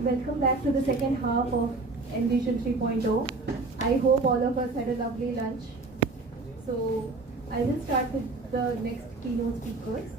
Welcome back to the second half of Envision 3.0. I hope all of us had a lovely lunch. So I will start with the next keynote speakers.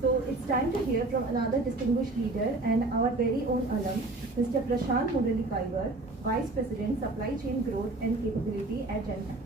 So it's time to hear from another distinguished leader and our very own alum, Mr. Prashanth 𝗵𝗵 Vice President, Supply Chain Growth and Capability at Jaiswall.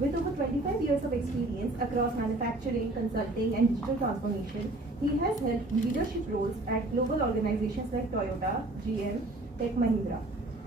With over 25 years of experience across manufacturing, consulting, and digital transformation, he has held leadership roles at global organizations like Toyota, GM, 𝗕c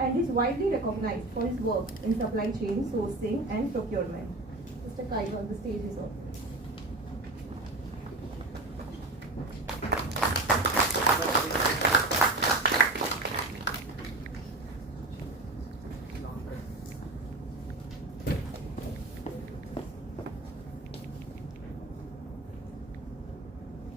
and is widely recognized for his work in supply chain, sourcing, and procurement. Mr. Kaivar, the stage is yours.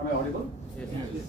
Am I audible? Yes.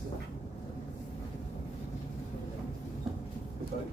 Sorry.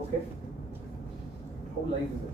Okay. How live is it?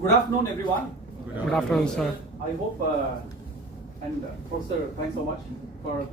Good afternoon, everyone. Good afternoon, sir. I hope, and Professor, thanks so much for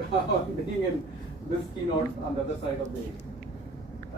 being in this keynote on the other side of the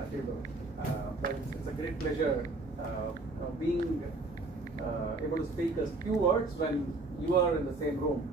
table. But it's a great pleasure being able to speak a few words when you are in the same room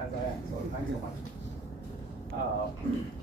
as I am. So thanks so much.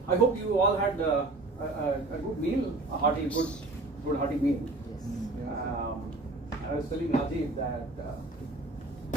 I hope you all had a good meal, a hearty, good hearty meal. I was telling Abhijit that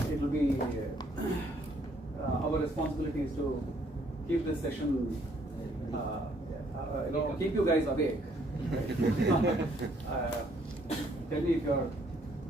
it will be our responsibility is to keep this session, keep you guys awake. Tell me if you're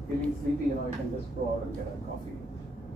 feeling sleepy, you can just go out and get a coffee.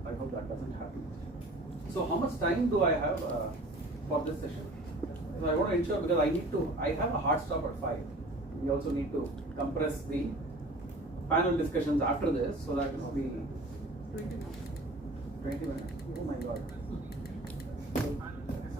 I hope that doesn't happen. So how much time do I have for this session? So I want to ensure, because I have a hard stop at 5. We also need to compress the panel discussions after this, so that will be 20 minutes. Oh my God.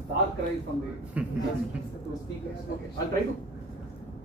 Dark cry from the speakers. Okay, I'll try to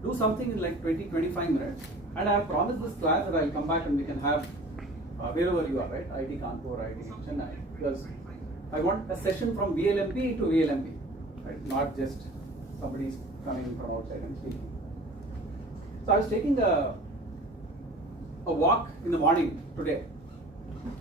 do something in like 20-25 minutes. And I have promised this class that I'll come back and we can have wherever you are, right? IIT Kanpur, IIT Chennai. Because I want a session from VLMP to VLMP, right? Not just somebody coming from outside and speaking. So I was taking a walk in the morning today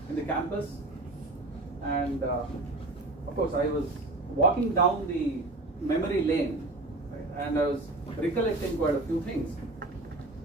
in the campus, and of course I was walking down the memory lane, right, and I was recollecting quite a few things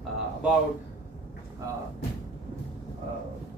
about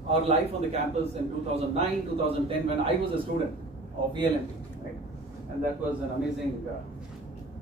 our life on the campus in 2009, 2010 when I was a student of VLMP, right, and that was an amazing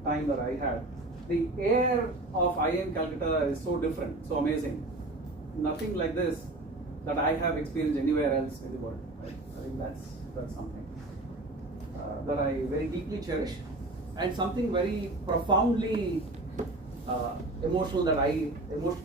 time that I had. The air of IIM Calcutta is so different, so amazing. Nothing like this that I have experienced anywhere else in the world. Right? I think that's something that I very deeply cherish, and something very profoundly emotional that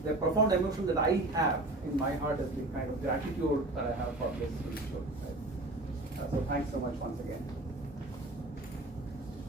the profound emotion that I have in my heart is the kind of gratitude that I have for this institute. Right? So thanks so much once again.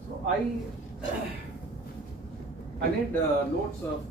So I made notes of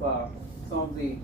some of the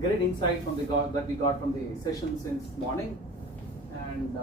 great insights that we got from the session since morning, and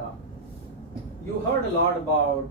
you heard a lot about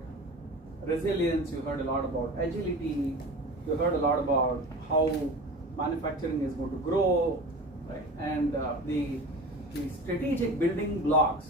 resilience, you heard a lot about agility, you heard a lot about how manufacturing is going to grow, right? And the strategic building blocks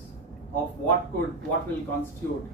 of what will constitute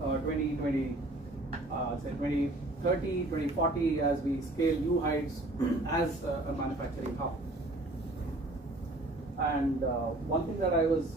2020, say 2030, 2040 as we scale new heights as a manufacturing hub. And one thing that I was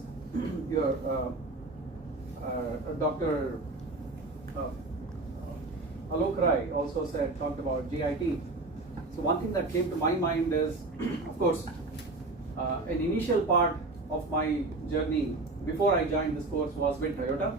Dr. Alok also talked about GIT. So one thing that came to my mind is, of course, an initial part of my journey before I joined this course was with Toyota,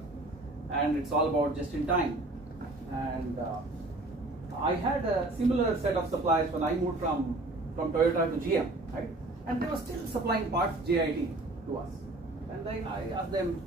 and it's all about just in time. And I had a similar set of suppliers when I moved from Toyota to GM, right? And they were still supplying parts GIT to us. And I asked them,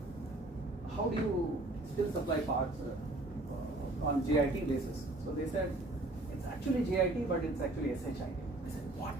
how do you still supply parts on GIT basis? So they said, it's actually GIT, but it's actually SHIT. I said, what?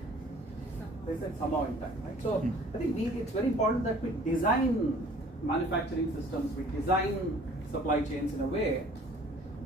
They said, somehow in time, right? So I think it's very important that we design manufacturing systems, we design supply chains in a way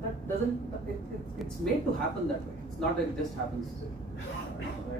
that doesn't, it's made to happen that way. It's not that it just happens.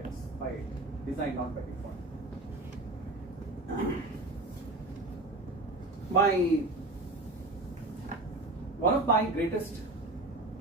It's by design, not by default. One of my greatest,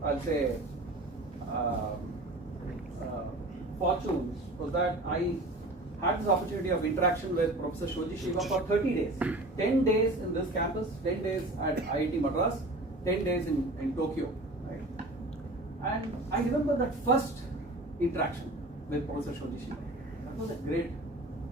I'll say, fortunes was that I had this opportunity of interaction with Professor 𝗘𝗃𝗃 for 30 days. 10 days in this campus, 10 days at IIT Madras, 10 days in Tokyo. Right? And I remember that first interaction with Professor 𝗘𝗃𝗃. That was a great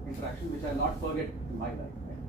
interaction which I'll not forget in my life. Right?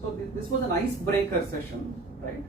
So this was an icebreaker session, right?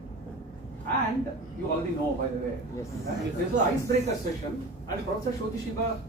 And you already know, by the way. Yes. Right? This was an icebreaker session, and Professor 𝗘𝗃𝗃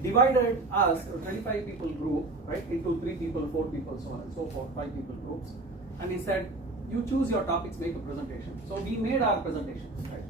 divided us, a 25 people group, right, into 3 people, 4 people, so on and so forth, 5 people groups. And he said, you choose your topics, make a presentation. So we made our presentations, right?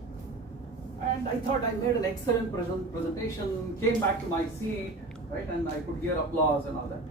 And I thought I made an excellent presentation, came back to my seat, right, and I could hear applause and all that.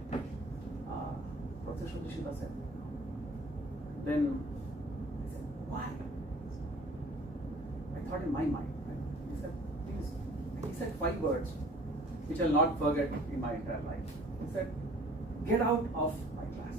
Professor 𝗘𝗃𝗃 said, then I said, why? I thought in my mind, right? He said, please, he said 5 words, which I'll not forget in my entire life. He said, get out of my class.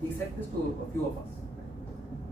He said this to a few of us. Right?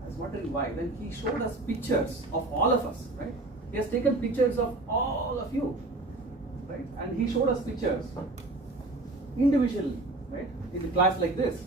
I was wondering why. Then he showed us pictures of all of us, right? He has taken pictures of all of you, right? And he showed us pictures individually, right? In a class like this.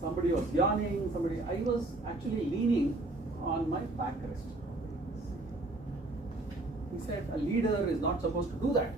Somebody was yawning, I was actually leaning on my backrest. He said, a leader is not supposed to do that.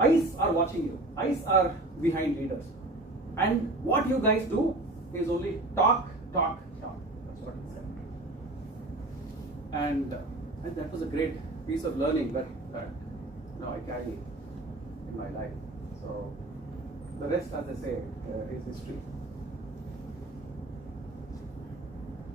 Eyes are watching you. Eyes are behind leaders. And what you guys do is only talk. That's what he said. And that was a great piece of learning that I carry in my life. So the rest, as I say, is history.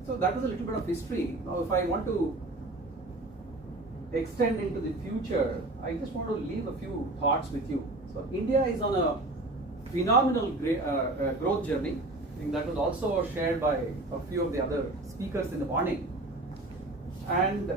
So that was a little bit of history. Now, if I want to extend into the future, I just want to leave a few thoughts with you. So India is on a phenomenal growth journey. I think that was also shared by a few of the other speakers in the morning. And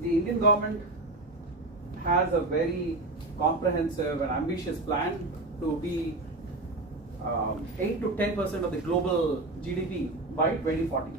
the Indian government has a very comprehensive and ambitious plan to be 8 to 10% of the global GDP by 2040.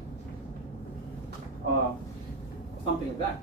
Something like that.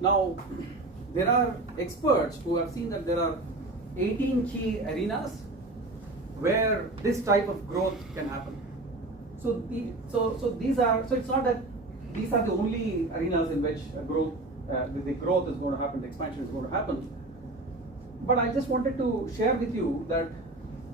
Now, there are experts who have seen that there are 18 key arenas where this type of growth can happen. So it's not that these are the only arenas in which the growth is going to happen, the expansion is going to happen. But I just wanted to share with you that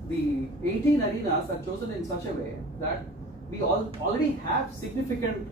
the 18 arenas are chosen in such a way that we already have significant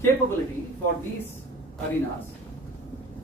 capability for these arenas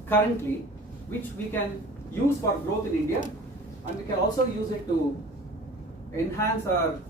currently, which we can use for growth in India, and we can also use it to enhance our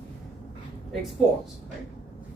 exports, right?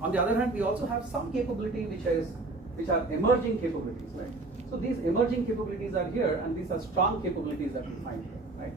On the other hand, we also have some capability which are emerging capabilities, right? So these emerging capabilities are here, and these are strong capabilities that we find here, right?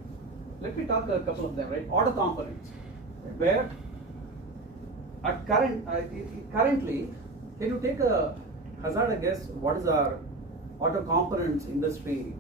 Let me talk a couple of them, right? Auto components, where at currently, can you take a hazard a guess what is our auto components industry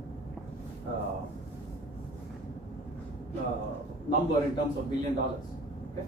number in terms of $1 billion? Okay,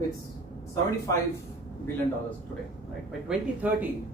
it's $75 billion today, right? By 2030,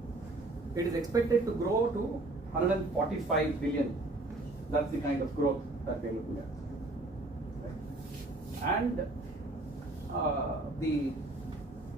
it is expected to grow to 145 billion. That's the kind of growth that we're looking at. Right? And the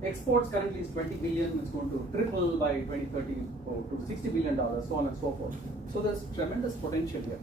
exports currently is 20 billion. It's going to triple by 2030 to $60 billion, so on and so forth. So there's tremendous potential here.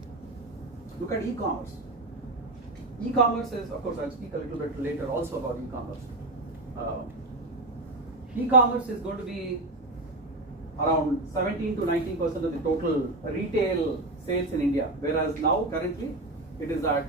Look at e-commerce. E-commerce is, of course, I'll speak a little bit later also about e-commerce. E-commerce is going to be around 17 to 19% of the total retail sales in India, whereas now currently it is at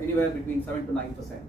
anywhere between 7 to 9%.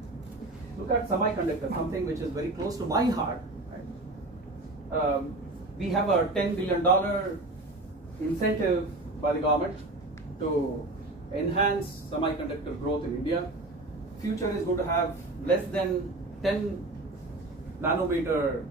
Look at semiconductor, something which is very close to my heart. Right? We have a $10 billion incentive by the government to enhance semiconductor growth in India. Future is going to have less than 10 nanometer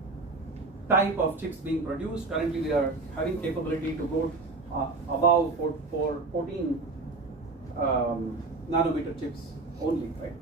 type of chips being produced. Currently, we are having capability to go above 14 nanometer chips only, right?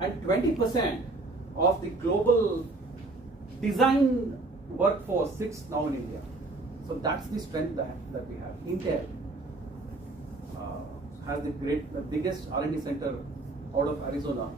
And 20% of the global design workforce sits now in India. So that's the strength that we have. Intel has the biggest R&D center out of Arizona.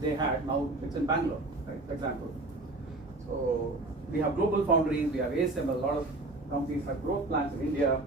They had, now it's in Bangalore, right? For example. So we have global foundries, we have ASML, a lot of companies have growth plans in India.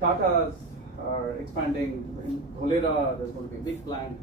Tata's are expanding in Dholera, there's going to be a big plant.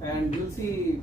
And you'll see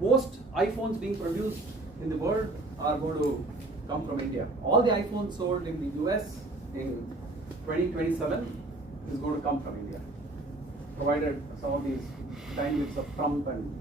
most iPhones being produced in the world are going to come from India. All the iPhones sold in the US in 2027 is going to come from India, provided some of these dynamics of Trump and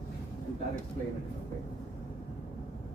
tariffs play in a different way.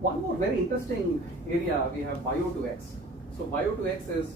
One more very interesting area, we have Bio2X. So Bio2X is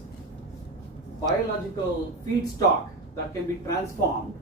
biological feedstock that can be transformed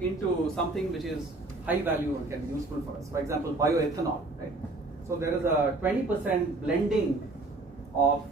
into something which is high value and can be useful for us. For example, bioethanol, right? So there is a 20% blending of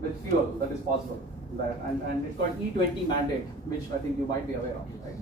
with fuel that is possible there, and it's called E20 mandate, which I think you might be aware of, right?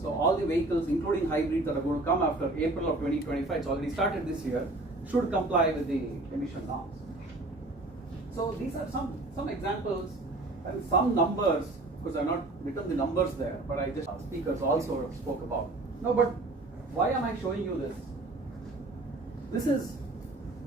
So all the vehicles, including hybrids that are going to come after April of 2025, it's already started this year, should comply with the emission norms. So these are some examples and some numbers, because I've not written the numbers there, but I just speakers also spoke about. No, but why am I showing you this? This is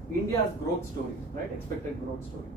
India's growth story, right? Expected growth story.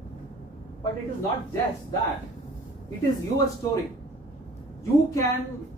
But it is not just that. It is your story. You can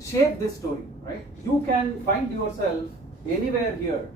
shape this story, right? You can find yourself anywhere here,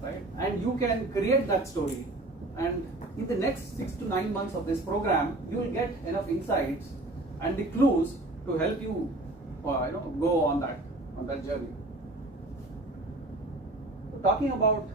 right? And you can create that story. And in the next 6 to 9 months of this program, you will get enough insights and the clues to help you, go on that journey. So talking about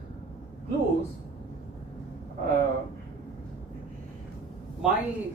clues, my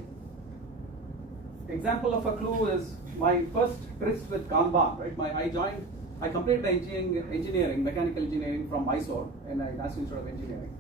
example of a clue is my first tryst with Kanban, right? I completed my engineering, mechanical engineering from Mysore in a National Institute of Engineering,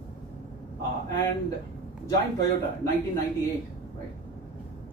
and joined Toyota in 1998, right?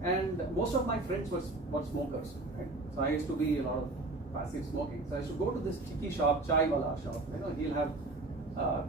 And most of my friends were smokers, right? So I used to be a lot of passive smoking. So I used to go to this chicky shop, 𝗘𝗏𝗏 shop. He'll have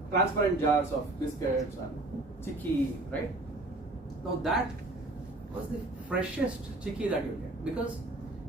transparent jars of biscuits and chicky, right? Now that was the freshest chicky that you get, because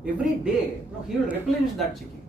every day, he will replenish that chicky.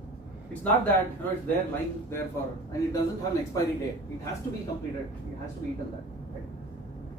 It's not that it's there lying there and it doesn't have an expiry date. It has to be completed. It has to be eaten. Right?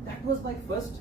That was my first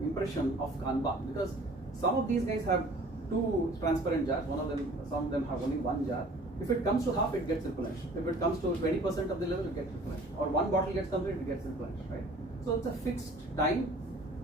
impression of Kanban, because some of these guys have 2 transparent jars. Some of them have only 1 jar. If it comes to half, it gets replenished. If it comes to 20% of the level, it gets replenished. Or 1 bottle gets completed, it gets replenished. Right? So it's a fixed time.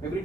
Every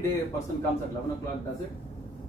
day a person comes at 11 o'clock, does it.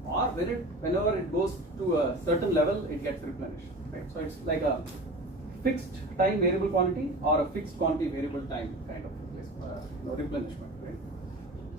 Or whenever it goes to a certain level, it gets replenished. Right? So it's like a fixed time variable quantity or a fixed quantity variable time kind of replenishment. Right?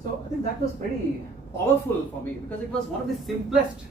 So I think that was pretty powerful for me, because it was one of the simplest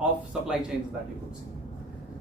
of supply chains that you could see.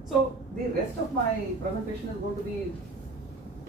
So the rest of my presentation is going to be,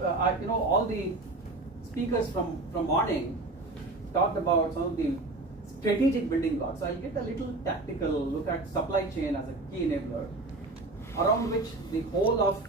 all the speakers from morning talked about some of the strategic building blocks. So I'll get a little tactical look at supply chain as a key enabler, around which the whole of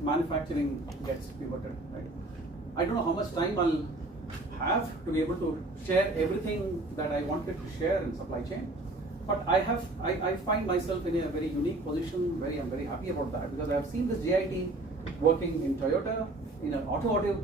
manufacturing gets pivoted, right? I don't know how much time I'll have to be able to share everything that I wanted to share in supply chain, but I find myself in a very unique position. I'm very happy about that, because I have seen this JIT working in Toyota, in an automotive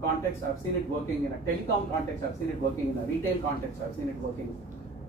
context. I've seen it working in a telecom context. I've seen it working in a retail context. I've seen it working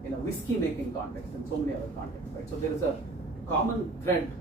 in a whiskey making context, and so many other contexts, right? So there is a common thread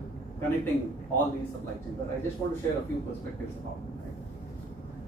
connecting all these supply chains that I just want to share a few perspectives about. Right?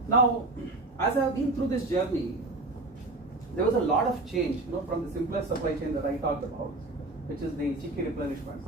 Now, as I have been through this journey, there was a lot of change, from the simplest supply chain that I talked about, which is the Chicky replenishment.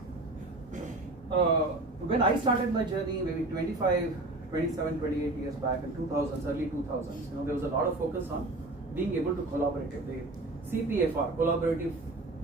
When I started my journey, maybe 27, 28 years back in 2000s, early 2000s, there was a lot of focus on being able to collaborate. The CPFR, collaborative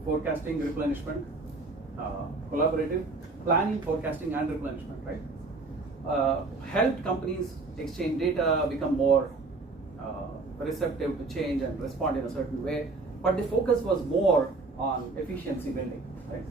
forecasting replenishment, collaborative planning, forecasting, and replenishment, right? Helped companies exchange data, become more receptive to change and respond in a certain way. But the focus was more on efficiency building, right?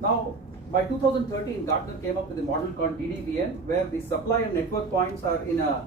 Now, by 2013, Gartner came up with a model called DDPN, where the supply and network points are in a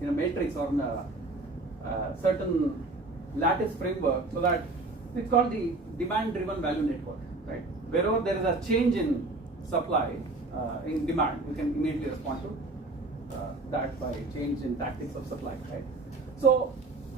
matrix or in a certain lattice framework, so that it's called the demand-driven value network, right? Wherever there is a change in supply, in demand, you can immediately respond to that by change in tactics of supply, right? So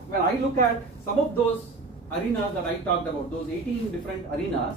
when I look at some of those arenas that I talked about, those 18 different arenas,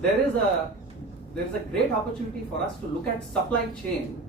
there is a great opportunity for us to look at supply chain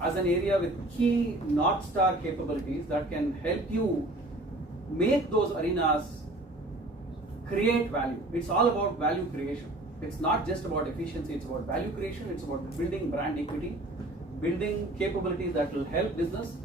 as an area with key North Star capabilities that can help you make those arenas create value. It's all about value creation. It's not just about efficiency, it's about value creation, it's about building brand equity, building capabilities that will help business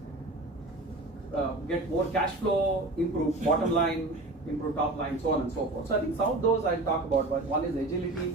get more cash flow, improve bottom line, improve top line, so on and so forth. So I think some of those I'll talk about, but one is agility,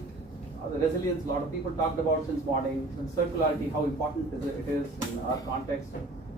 the resilience, a lot of people talked about since morning, and circularity, how important it is in our context,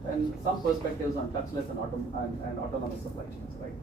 and some perspectives on touchless and autonomous supply chains, right?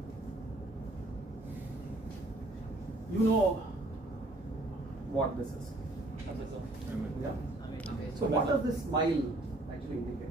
You know what this is. Yeah. So what does this smile actually indicate?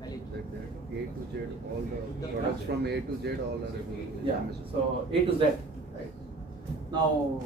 Like that, A to Z, all the products from A to Z, all are available. Yeah, so A to Z, right? Now,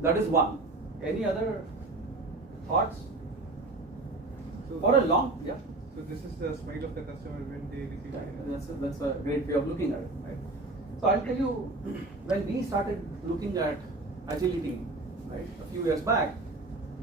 that is one. Any other thoughts? So For a long, yeah. So this is the smile of the customer when they receive it. That's a great way of looking at it, right? So I'll tell you, when we started looking at agility, right, a few years back,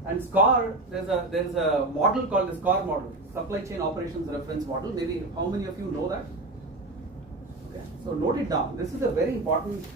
and SCOR, there's a model called the SCOR model, Supply Chain Operations Reference Model. Maybe how many of you know that? Okay, so note it down. This is a very important,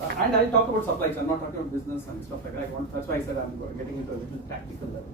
and I'll talk about supply chain. I'm not talking about business and stuff like that. That's why I said I'm getting into a little tactical level.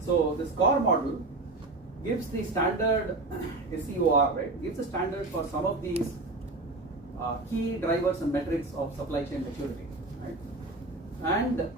So the SCOR model gives the standard SEOR, right? Gives the standard for some of these key drivers and metrics of supply chain maturity, right? And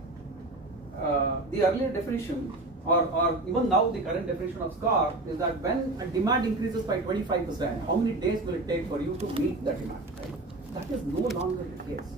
the earlier definition, or even now the current definition of SCOR, is that when a demand increases by 25%, how many days will it take for you to meet that demand, right? That is no longer the case,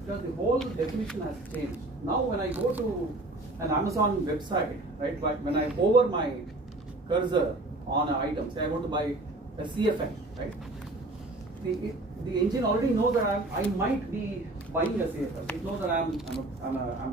because the whole definition has changed. Now when I go to an Amazon website, right, like when I hover my cursor on an item, say I want to buy a CFM, right, the engine already knows that I might be buying a CFM. It knows that I'm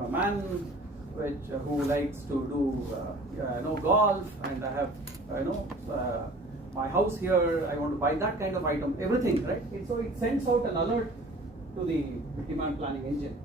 a man who likes to do golf, and I have my house here. I want to buy that kind of item. Everything, right? So it sends out an alert to the demand planning engine.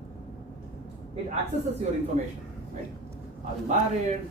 It accesses your information, right? Are you married?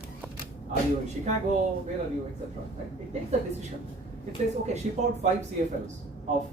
Are you in Chicago? Where are you, etc. Right? It takes a decision. It says, okay, ship out 5 CFLs of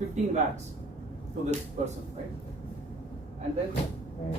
15 watts to this person, right? And then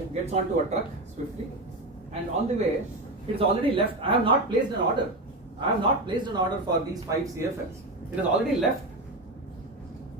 it gets onto a truck swiftly, and on the way, it's already left. I have not placed an order. I have not placed an order for these 5 CFLs. It has already left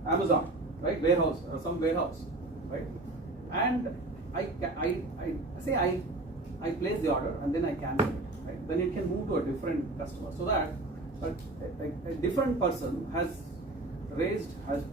Amazon, right? Warehouse, or some warehouse, right? And I place the order, and then I cancel it, right? Then it can move to a different customer, so that a different person has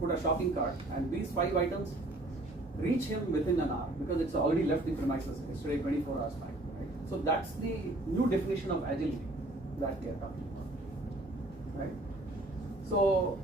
put a shopping cart, and these 5 items reach him within an hour, because it's already left the premises yesterday, 24 hours back, right? So that's the new definition of agility. that we are talking about, right? So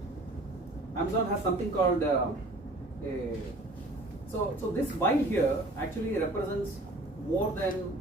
Amazon has something called so this while here actually represents more than.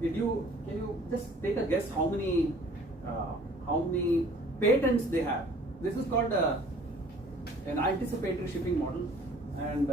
Can you just take a guess how many patents they have? This is called an anticipatory shipping model, and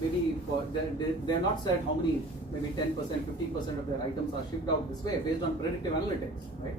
maybe they are not said how many, maybe 10%, 15% of their items are shipped out this way based on predictive analytics, right?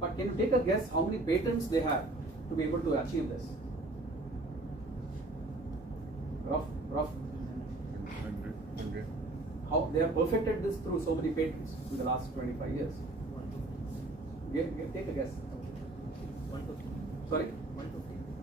But can you take a guess how many patents they have to be able to achieve this? Rough. 100. How they have perfected this through so many patents in the last 25 years. Take a guess. 150. Sorry?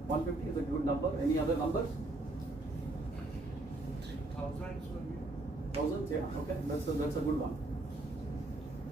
150 is a good number. Any other numbers? Thousands, yeah. Okay, that's a good one.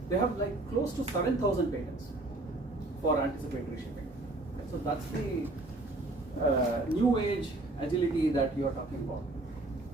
They have like close to 7,000 patents for anticipatory shipping. So that's the new age agility that you are talking about,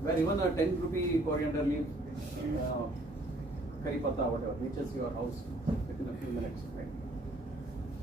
where even a 10 rupee coriander leaf curry patta, whatever, reaches your house within a few minutes, right?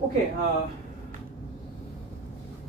Okay,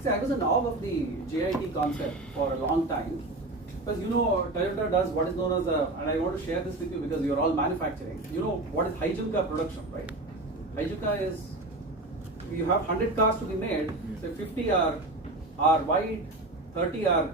see, I was in awe of the JIT concept for a long time, because Toyota does what is known as and I want to share this with you because you're all manufacturing. You know what is 𝗘𝗃𝗃𝗃 production, right? 𝗘𝗃𝗃𝗃 is, you have 100 cars to be made, so 50 are white, 30 are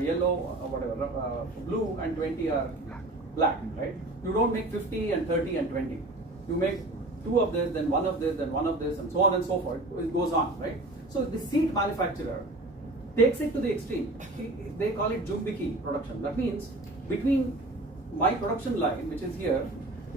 yellow, whatever, blue, and 20 are black, right? You don't make 50 and 30 and 20. You make 2 of this, then 1 of this, then 1 of this, and so on and so forth. It goes on, right? So the seat manufacturer takes it to the extreme. They call it 𝗘𝗃𝗃𝗃 production. That means between my production line, which is here,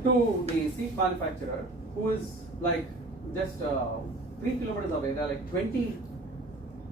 to the seat manufacturer, who is like just 3 kilometers away, there are like 20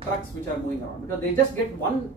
trucks which are moving around, because they just get one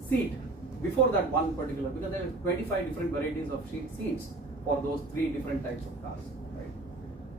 seat before that one particular, because there are 25 different varieties of seats for those 3 different types of cars, right?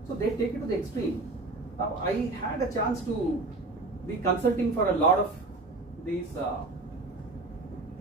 So they take it to the extreme. Now I had a chance to be consulting for a lot of these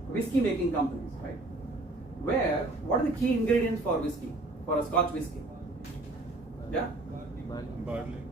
whiskey making companies, right? Where, what are the key ingredients for whiskey, for a Scotch whiskey? Yeah?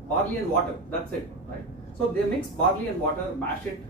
Barley and water, that's it, right? So they mix barley and water, mash it,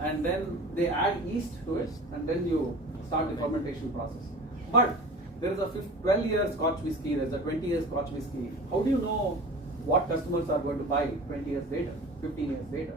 and then they add yeast to it, and then you start the fermentation process. But there is a 12-year Scotch whiskey, there is a 20-year Scotch whiskey. How do you know what customers are going to buy 20 years later, 15 years later?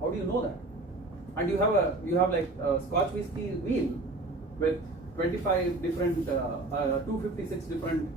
How do you know that? And you have like a Scotch whiskey wheel with 25 different, 256 different.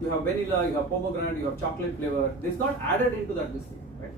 You have vanilla, you have pomegranate, you have chocolate flavor. This is not added into that whiskey, right?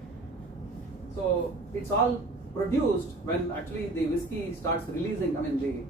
So it's all produced when actually the whiskey starts releasing. I mean,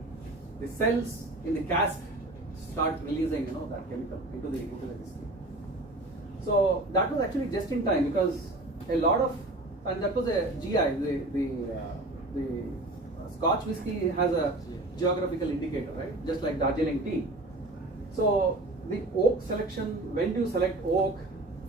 the cells in the cask start releasing, that chemical into the whiskey. So that was actually just in time, because a lot of, and that was a GI. The Scotch whiskey has a geographical indicator, right? Just like Darjeeling tea. So the oak selection, when do you select oak?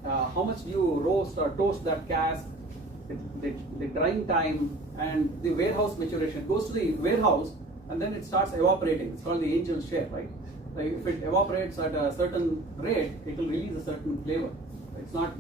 How much do you roast or toast that cask? The drying time and the warehouse maturation. It goes to the warehouse and then it starts evaporating. It's called the angel share, right? Like if it evaporates at a certain rate, it will release a certain flavor. It's not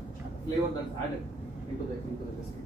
flavor that's added into the whiskey.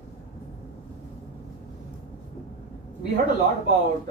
We heard a lot about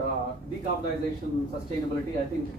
decarbonization, sustainability. I think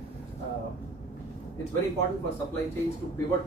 it's very important for supply chains to pivot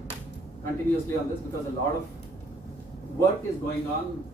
continuously on this, because a lot of work is going on,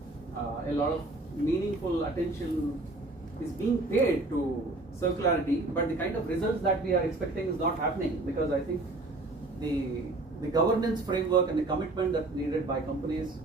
a lot of meaningful attention is being paid to circularity, but the kind of results that we are expecting is not happening, because I think the governance framework and the commitment that's needed by companies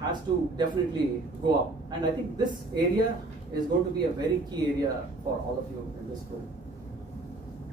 has to definitely go up. And I think this area is going to be a very key area for all of you in this group,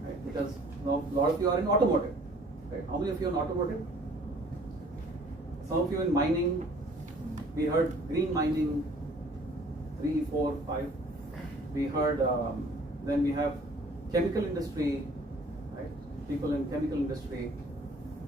right? Because now a lot of you are in automotive, right? How many of you are in automotive? Some of you in mining. We heard green mining, 3, 4, 5. We heard, then we have chemical industry, right? People in chemical industry.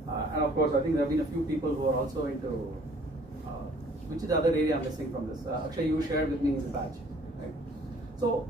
And of course, I think there have been a few people who are also into, which is the other area I'm missing from this? Actually, you shared with me in the batch, right? So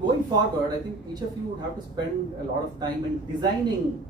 going forward, I think each of you would have to spend a lot of time in designing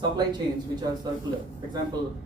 supply chains which are circular. For example,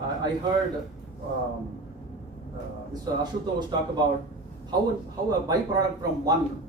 I heard Mr. Asutosh talk about how a byproduct from one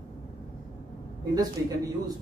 industry can be used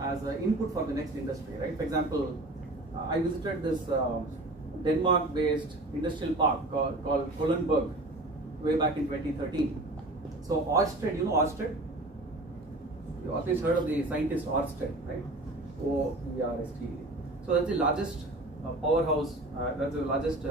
as an input for the next industry, right? For example, I visited this Denmark-based industrial park called 𝗂𝗏𝗏 way back in 2013. So 𝗏𝗏𝗏, you know 𝗏𝗏𝗏? You always heard of the scientist 𝗏𝗏𝗏, right? 𝗘𝗃𝗃. So that's the largest powerhouse, that's the largest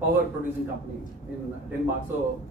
power producing company in Denmark. So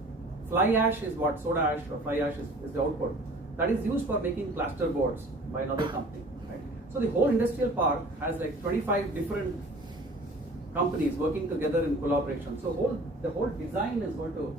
fly ash is what, soda ash or fly ash is the output. That is used for making plaster boards by another company, right? So the whole industrial park has like 25 different companies working together in collaboration. So the whole design is going to,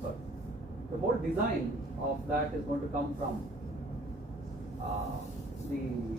the whole design of that is going to come from the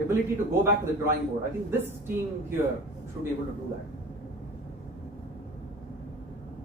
ability to go back to the drawing board. I think this team here should be able to do that.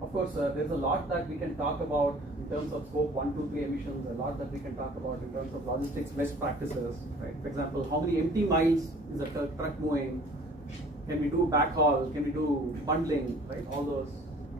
Of course, there's a lot that we can talk about in terms of scope 1, 2, 3 emissions, a lot that we can talk about in terms of logistics best practices, right? For example, how many empty miles is a truck moving? Can we do backhaul? Can we do bundling, right? All those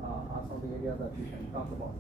are some of the areas that we can talk about.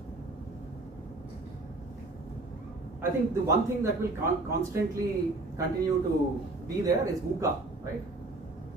I think the one thing that will constantly continue to be there is VUCA, right?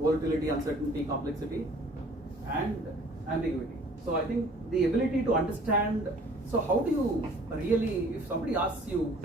Volatility, uncertainty, complexity, and ambiguity. So I think the ability to understand, so how do you really, if somebody asks you,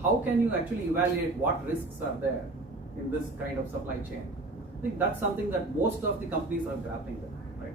how can you actually evaluate what risks are there in this kind of supply chain? I think that's something that most of the companies are grappling with, right?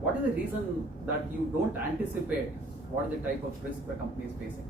What is the reason that you don't anticipate what is the type of risk the company is facing?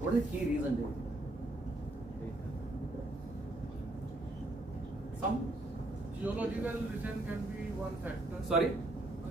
What is the key reason, David? Some Geological reason can be one factor. Sorry?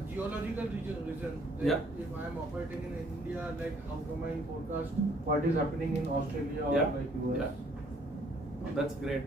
Geological reason. Yeah. If I am operating in India, like how can I forecast what is happening in Australia or Yeah. like US? Yeah. That's great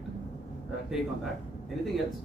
take on that. Anything else?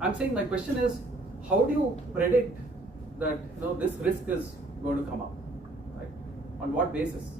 I'm saying my question is, how do you predict that this risk is going to come up? Right? On what basis?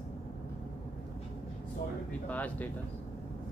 Past data.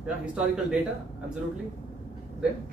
Yeah, historical data, absolutely. Then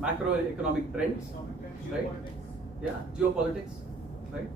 macroeconomic trends, right? Yeah, geopolitics, right?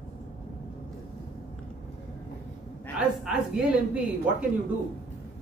As VLMP, what can you do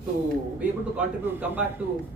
to be able to contribute, come back to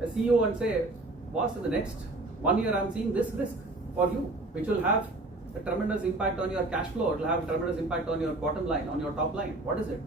a CEO and say, boss, in the next 1 year I'm seeing this risk for you, which will have a tremendous impact on your cash flow, it will have a tremendous impact on your bottom line, on your top line. What is it?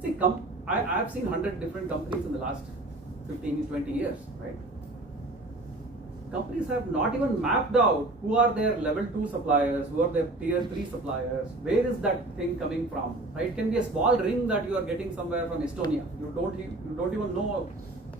See, I've seen 100 different companies in the last 15, 20 years, right? Companies have not even mapped out who are their level 2 suppliers, who are their tier 3 suppliers, where is that thing coming from, right? It can be a small ring that you are getting somewhere from Estonia. You don't even know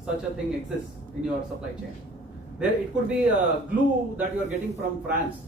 such a thing exists in your supply chain. It could be a glue that you are getting from France,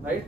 right?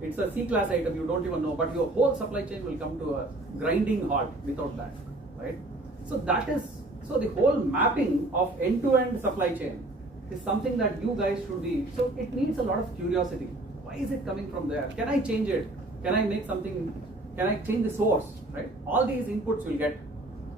It's a C-class item, you don't even know, but your whole supply chain will come to a grinding halt without that, right? So the whole mapping of end-to-end supply chain is something that you guys should be, so it needs a lot of curiosity. Why is it coming from there? Can I change it? Can I make something, can I change the source, right? All these inputs you'll get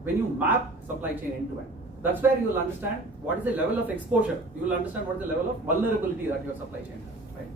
when you map supply chain end-to-end. That's where you will understand what is the level of exposure. You will understand what is the level of vulnerability that your supply chain has, right?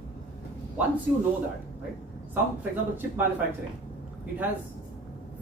Once you know that, right? For example, chip manufacturing, it has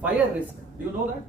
fire risk. Do you know that?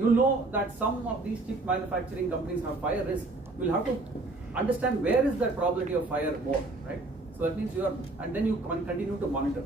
You know that some of these chip manufacturing companies have fire risk. You will have to understand where is the probability of fire more, right? So that means and then you continue to monitor.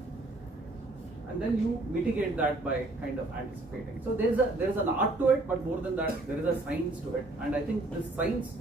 And then you mitigate that by kind of anticipating. So there is an art to it, but more than that, there is a science to it. And I think this science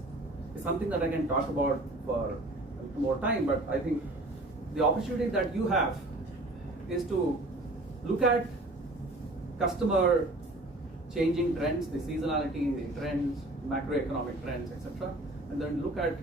is something that I can talk about for more time, but I think the opportunity that you have is to look at customer changing trends, the seasonality, the trends, macroeconomic trends, etc., and then look at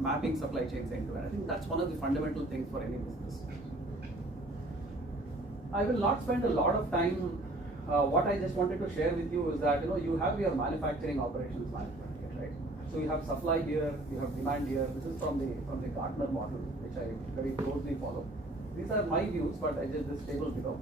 mapping supply chains end to end. I think that's one of the fundamental things for any business. I will not spend a lot of time. What I just wanted to share with you is that you have your manufacturing operations management here, right? So you have supply here, you have demand here. This is from the Gartner model, which I very closely follow. These are my views, but I just this table below.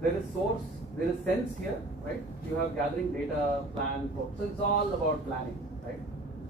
There is source, there is sense here, right? You have gathering data, plan, so it's all about planning, right?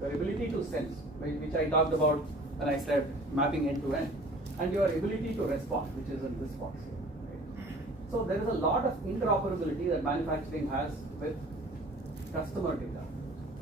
Your ability to sense, which I talked about when I said mapping end to end, and your ability to respond, which is in this box here, right? So there is a lot of interoperability that manufacturing has with customer data,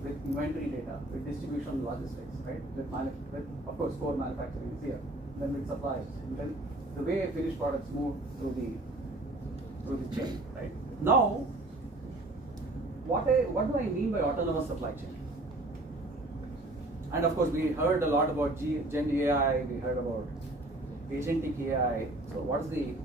with inventory data, with distribution logistics, right? With of course core manufacturing is here, then with suppliers, and then the way finished products move through the chain, right? Now, what do I mean by autonomous supply chain? And of course, we heard a lot about Gen AI, we heard about agentic AI. So what's the?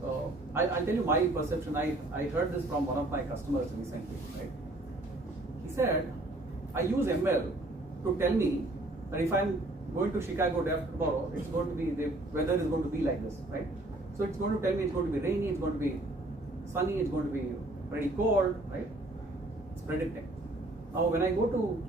So I'll tell you my perception. I heard this from one of my customers recently, right? He said, I use ML to tell me that if I'm going to Chicago tomorrow, it's going to be, the weather is going to be like this, right? So it's going to tell me it's going to be rainy, it's going to be sunny, it's going to be pretty cold, right? It's predicting. Now when I go to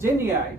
Gen AI,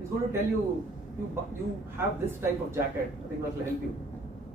it's going to tell you, you have this type of jacket. I think that will help you.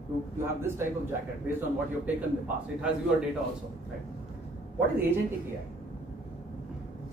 You have this type of jacket based on what you have taken in the past. It has your data also, right? What is agentic AI?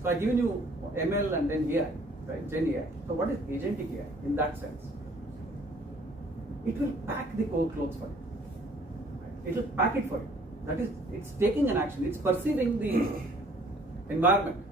So I've given you ML and then AI, right? Gen AI. So what is agentic AI in that sense? It will pack the cold clothes for you. It will pack it for you. That is, it's taking an action. It's perceiving the environment.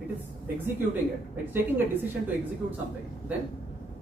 It is executing it. It's taking a decision to execute something. Then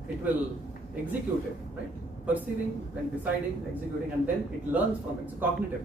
it will execute it, right? Perceiving, then deciding, executing, and then it learns from it. It's cognitive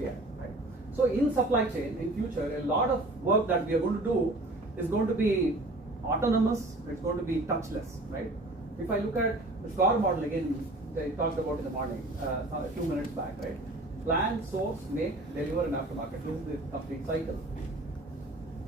AI, right? So in supply chain, in future, a lot of work that we are going to do is going to be autonomous. It's going to be touchless, right? If I look at the SCOR model again, I talked about in the morning, a few minutes back, right? Plan, source, make, deliver, and aftermarket. This is the complete cycle.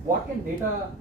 What can data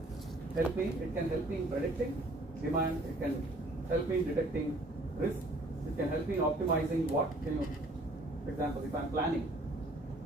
help me? It can help me in predicting demand. It can help me in detecting risk. It can help me in optimizing what can you, for example, if I'm planning,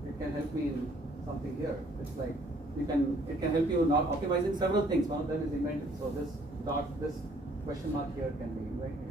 it can help me in something here. It's like it can help you in optimizing several things. One of them is inventory. So this question mark here can be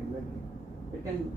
inventory. It can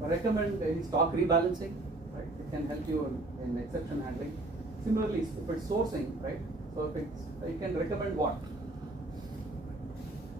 recommend any stock rebalancing, right? It can help you in exception handling. Similarly, if it's sourcing, right? So it can recommend what?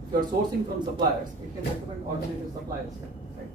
If you're sourcing from suppliers, it can recommend alternative suppliers, right?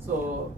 So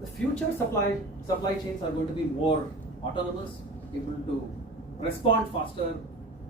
the future supply chains are going to be more autonomous, able to respond faster,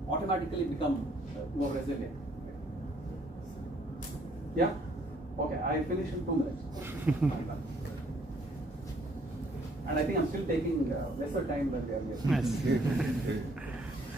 automatically become more resilient. Yeah? Okay, I finish in 2 minutes. And I think I'm still taking lesser time than the earlier.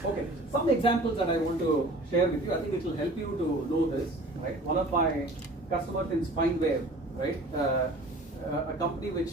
Okay, some examples that I want to share with you. I think it will help you to know this, right? One of my customers in spine wave, right? A company which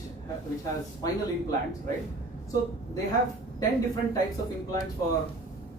has spinal implants, right? So they have 10 different types of implants for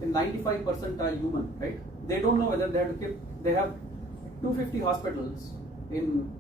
95% are human, right? They don't know whether they have to keep. They have 250 hospitals in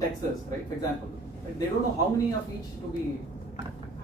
Texas, right? For example, right? They don't know how many of each to be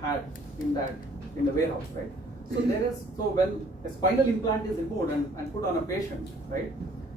had in the warehouse, right? So when a spinal implant is removed and put on a patient, right?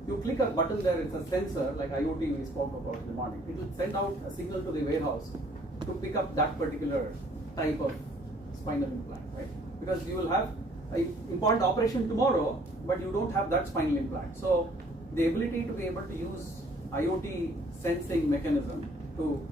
You click a button there, it's a sensor like IoT we spoke about in the morning. It will send out a signal to the warehouse to pick up that particular type of spinal implant, right? Because you will have an important operation tomorrow, but you don't have that spinal implant. So the ability to be able to use IoT sensing mechanism to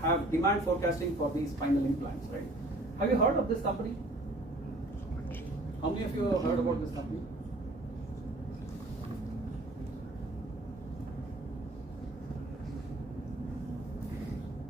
have demand forecasting for these spinal implants, right? Have you heard of this company? How many of you have heard about this company?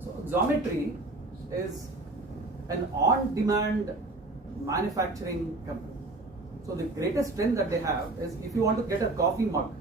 So 𝗧𝗵𝗲 is an on-demand manufacturing company. So the greatest strength that they have is if you want to get a coffee mug,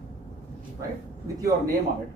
right, with your name on it,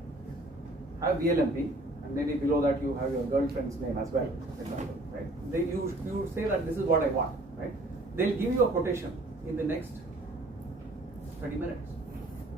have VLMP, and maybe below that you have your girlfriend's name as well, for example, right? You say that this is what I want, right? They'll give you a quotation in the next 30 minutes,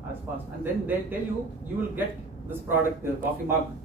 as fast, and then they'll tell you you will get this product, the coffee mug,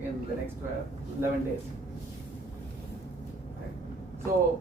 in the next 11 days. Right? So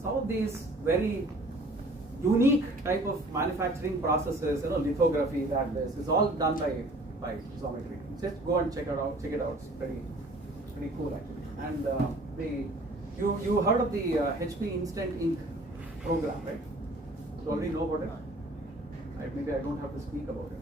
some of these very unique type of manufacturing processes, lithography, that this is all done by 𝗧𝗵𝗲. Just go and check it out. It's pretty cool actually. And You heard of the HP Instant Ink program, right? You already know about it. Maybe I don't have to speak about it.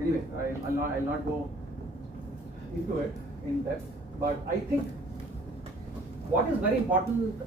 Anyway, I'll not go into it in depth. But I think what is very important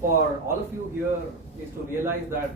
for all of you here is to realize that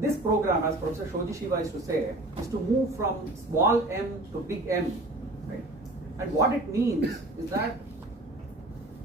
this program, as Professor 𝗘𝗍𝗃𝗂𝗧 used to say, is to move from small m to big M, right? And what it means is that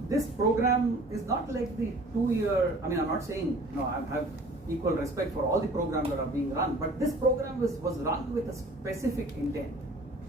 this program is not like the 2-year, I mean, I'm not saying, I have equal respect for all the programs that are being run, but this program was run with a specific intent.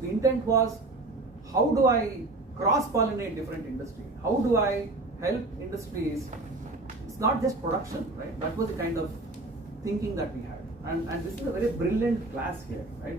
The intent was, how do I cross-pollinate different industry? How do I help industries? It's not just production, right? That was the kind of thinking that we had. And this is a very brilliant class here, right?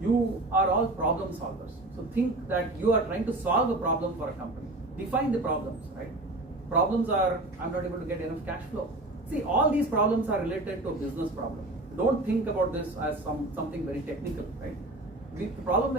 You are all problem solvers. So think that you are trying to solve a problem for a company. Define the problems, right? Problems are, I'm not able to get enough cash flow. See, all these problems are related to a business problem. Don't think about this as something very technical, right? The problem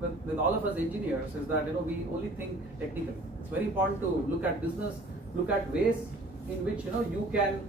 with all of us engineers is that we only think technical. It's very important to look at business, look at ways in which you can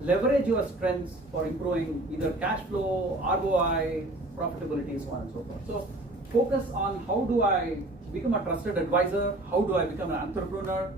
leverage your strengths for improving either cash flow, ROI, profitability, so on and so forth. So focus on how do I become a trusted advisor, how do I become an entrepreneur,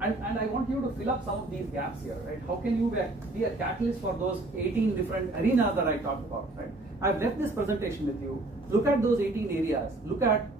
and I want you to fill up some of these gaps here, right? How can you be a catalyst for those 18 different arenas that I talked about, right? I've left this presentation with you. Look at those 18 areas. Look at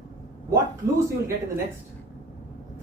what clues you will get in the next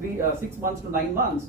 6 months to 9 months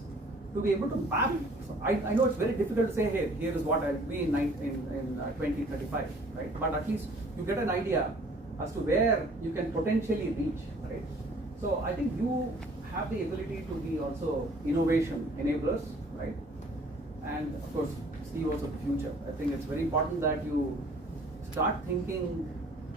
to be able to map. So I know it's very difficult to say, hey, here is what I'll be in 2035, right? But at least you get an idea as to where you can potentially reach, right? So I think you have the ability to be also innovation enablers, right? And of course, CEOs of the future. I think it's very important that you start thinking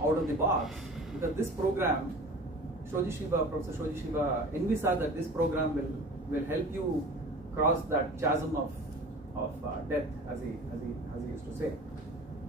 out of the box, because this program, Professor 𝗘𝗍𝗃𝗂𝗧 envisaged that this program will help you cross that chasm of death, as he used to say.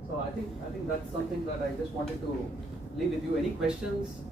So I think that's something that I just wanted to leave with you. Any questions?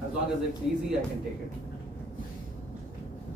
As long as it's easy, I can take it.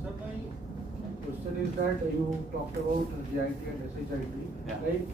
Sir, my question is that you talked about GIT and SHIT. Yeah. Like,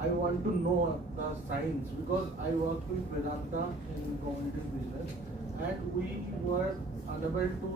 I want to know the science, because I work with Vedanta in commodity business, and we were unable to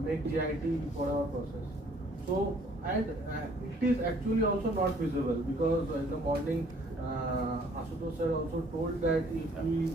make GIT for our process. So, and it is actually also not visible, because in the morning, Asutosh sir also told that if we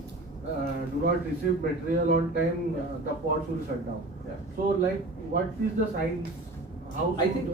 do not receive material on time, the pots will shut down. Yeah. So, what is the science? How I think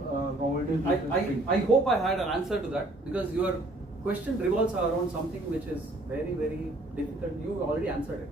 I hope I had an answer to that, because your question revolves around something which is very, very difficult. You already answered it.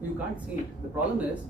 You can't see it. The problem is,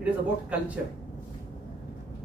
it is about culture,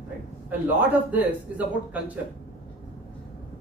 right? A lot of this is about culture.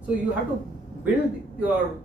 So you have to build your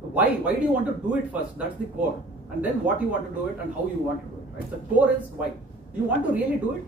why. Why do you want to do it first? That's the core. And then what you want to do it and how you want to do it, right? The core is why. You want to really do it?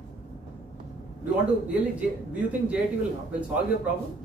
Do you want to really? Do you think JIT will solve your problem?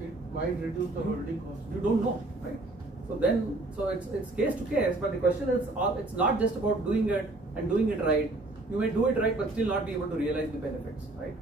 It might reduce the holding cost. You don't know, right? So it's case to case. But the question is, it's not just about doing it and doing it right. You may do it right, but still not be able to realize the benefits, right?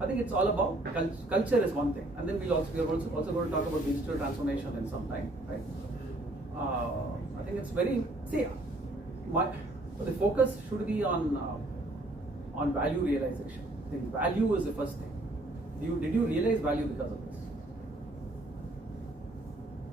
I think it's all about culture is one thing, and then we are also going to talk about digital transformation in some time, right? I think it's very the focus should be on value realization. I think value is the first thing. Did you realize value because of this?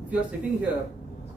If you are sitting here,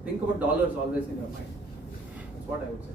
think about dollars always in your mind. That's what I would say.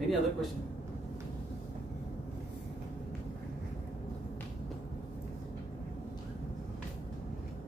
Any other question?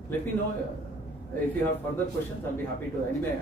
Let me know if you have further questions. I'll be happy to. Anyway,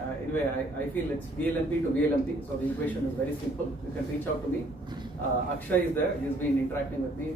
I feel it's VLMP to VLMP, so the equation is very simple. You can reach out to me. Akshay is there. He's been interacting with me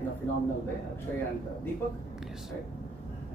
in a phenomenal way. Akshay and Deepak. Yes. Right.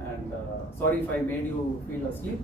And sorry if I made you feel asleep.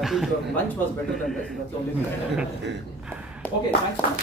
I think your lunch was better than this. That's the only thing. Okay, thanks so much.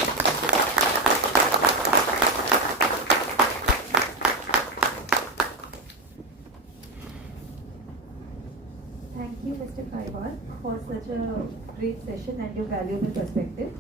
Thank you, Mr. Kaivar, for such a great session and your valuable perspective.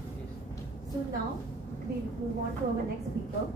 So now, we move on to our next speaker.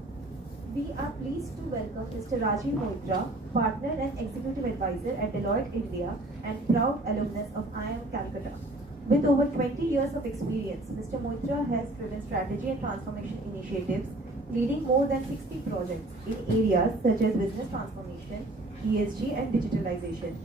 We are pleased to welcome Mr. 𝗕𝗵𝗿𝗏, Partner and Executive Advisor at Deloitte India and proud alumnus of IIM Calcutta. With over 20 years of experience, Mr. 𝗕𝗏 has driven strategy and transformation initiatives, leading more than 60 projects in areas such as business transformation, ESG and digitalization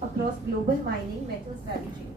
across global mining metals value chain.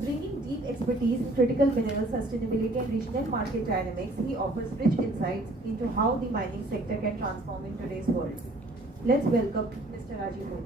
Bringing deep expertise in critical mineral sustainability and regional market dynamics, he offers rich insights into how the mining sector can transform in today's world. Let's welcome Mr. 𝗕𝗵𝗿𝗏.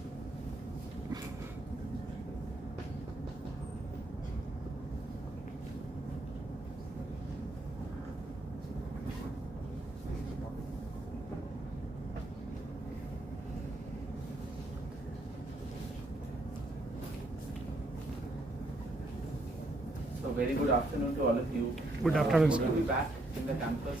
So very good afternoon to all of you. Good afternoon, Good sir. to be back in the campus.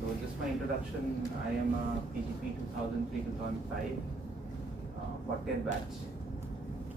So just my introduction, I am a PGP 2003-2005 40th batch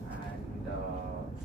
and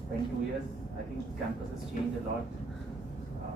spent 2 years. I think campus has changed a lot.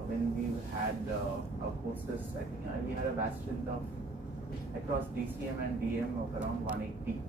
When we had our courses, I think we had a batch strength of across DCM and DM of around 180.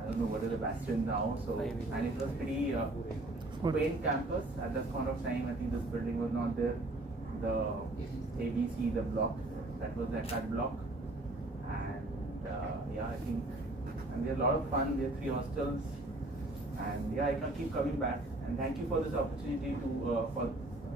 I don't know what is the batch strength now. So and it was pretty quaint campus at that point of time. I think this building was not there. The ABC, the block, that was that block, and yeah, I think, and we had a lot of fun. We had 3 hostels, and yeah, I can keep coming back. And thank you for this opportunity to for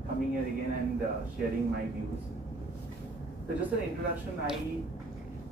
coming here again and sharing my views. So just an introduction.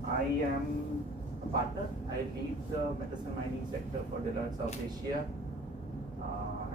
I am a partner. I lead the metals and mining sector for Deloitte South Asia.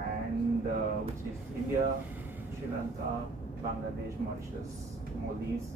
And which is India, Sri Lanka, Bangladesh, Mauritius, Maldives,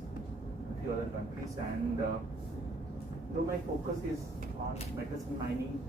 a few other countries. And though my focus is on metals and mining,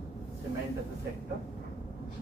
cement as a sector,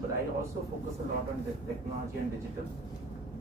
but I also focus a lot on technology and digital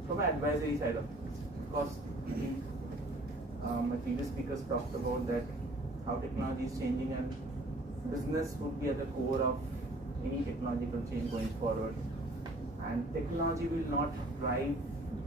from an advisory side of things. Because I think my previous speakers talked about that how technology is changing and business would be at the core of any technological change going forward. And technology will not drive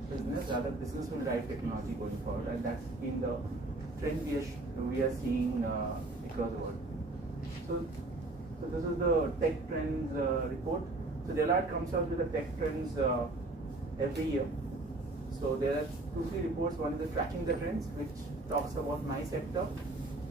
business, rather business will drive technology going forward, and that's been the trend we are seeing across the world. So this is the tech trends report. So Deloitte comes out with the tech trends every year. So there are 2-3 reports. One is the tracking the trends, which talks about my sector,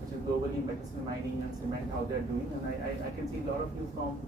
which is globally metals and mining and cement, how they're doing, and I can see a lot of you from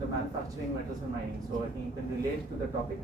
the manufacturing, metals and mining. So I think you can relate to the topic.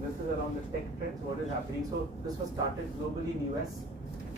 This is around the tech trends, what is happening. So this was started globally in US,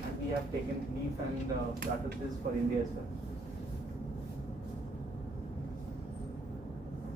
and we have taken leaf and started this for India as well.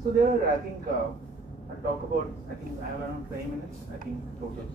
So there are, I think, I'll talk about, I think I have around 20 minutes, I think total.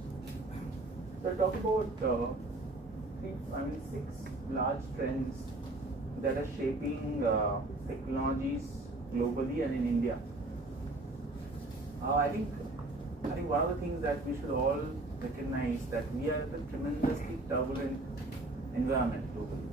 So I'll talk about 6 large trends that are shaping technologies globally and in India. I think one of the things that we should all recognize that we are in a tremendously turbulent environment globally.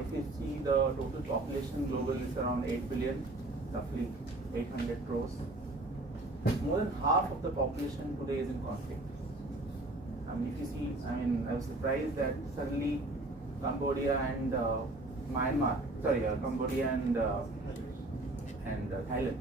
If you see the total population global is around 8 billion, roughly 800 crores. More than half of the population today is in conflict. If you see, I was surprised that suddenly Cambodia and Cambodia and Thailand,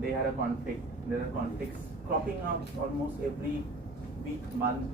they had a conflict. There are conflicts cropping up almost every week, month,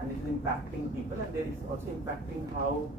and it is impacting people, and there is also impacting how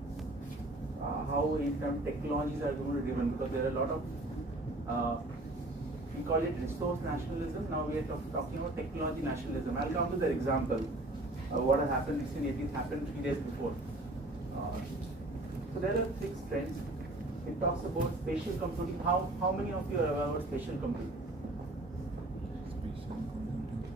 in terms technologies are going to be driven, because there are a lot of we call it resource nationalism. Now we are talking about technology nationalism. I'll come to the example. What has happened recently, it happened 3 days before. So there are 6 trends. It talks about spatial computing. How many of you are aware about spatial computing?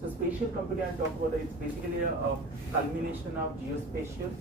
So spatial computing, I'll talk about it's basically a culmination of geospatial,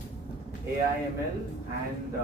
AI, ML, and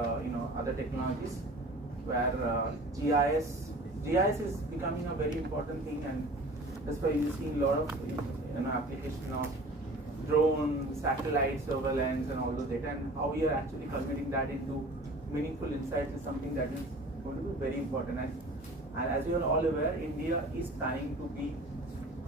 other technologies, where GIS is becoming a very important thing, and That's why you're seeing a lot of application of drone, satellite surveillance, and all those data, and how we are actually converting that into meaningful insights is something that is going to be very important. And as you are all aware, India is planning to be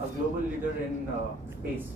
a global leader in space.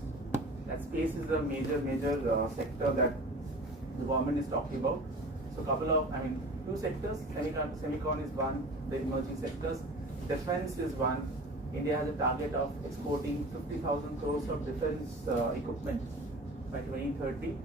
That space is a major sector that the government is talking about. So two sectors, semicon is one, the emerging sectors. Defense is one. India has a target of exporting 50,000 crores of defense equipment by 2030.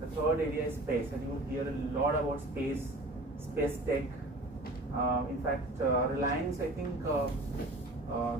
The third area is space, and you will hear a lot about space tech. In fact, Reliance, I think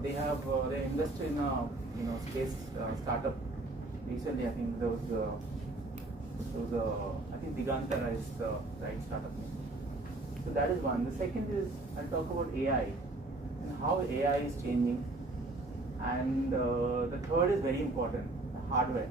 they invested in a space startup recently. I think there was I think 𝗕𝗏𝗏 is the right startup name. So that is one. The second is I'll talk about AI and how AI is changing. And the third is very important, hardware.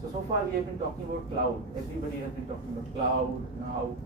So far we have been talking about cloud. Everybody has been talking about cloud, now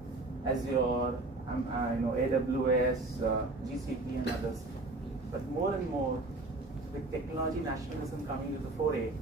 Azure, AWS, GCP and others. But more and more, with technology nationalism coming to the foray,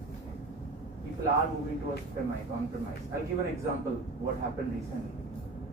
people are moving towards on-premise. I'll give an example what happened recently.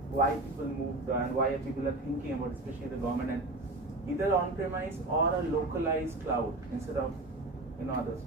Why people moved and why people are thinking about, especially the government, and either on-premise or a localized cloud instead of others.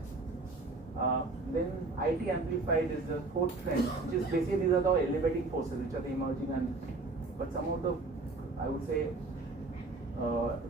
Then IT amplified is the fourth trend, which is basically these are the elevating forces which are the emerging, but some of the, I would say,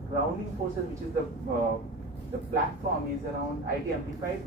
grounding forces, which is the platform is around IT amplified,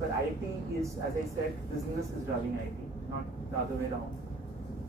but IT is, as I said, business is driving IT, not the other way around.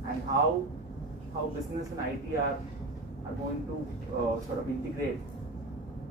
And how business and IT are going to sort of integrate.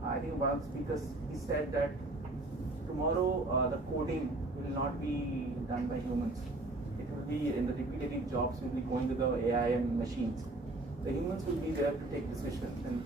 I think one of the speakers, he said that tomorrow the coding will not be done by humans. It will be in the repetitive jobs will be going to the AI and machines. The humans will be there to take decisions, and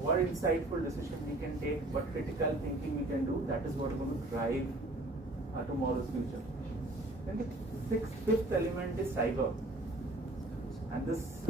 what insightful decisions we can take, what critical thinking we can do, that is what is going to drive tomorrow's future. Then the fifth element is cyber, and this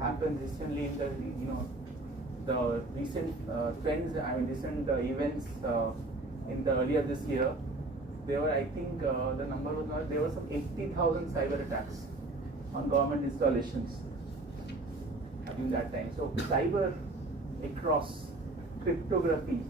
happened recently in the recent trends. Recent events in the earlier this year. There were, I think, the number was not. There were some 80,000 cyber attacks on government installations during that time. So cyber across cryptography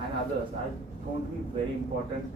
and others are going to be very important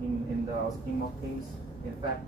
in the scheme of things. In fact,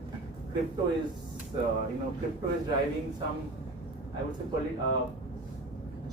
crypto is driving some, I would say,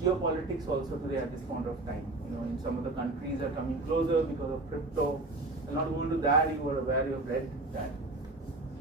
geopolitics also today at this point of time. In some of the countries are coming closer because of crypto. I'll not go into that. You are aware, you have read that.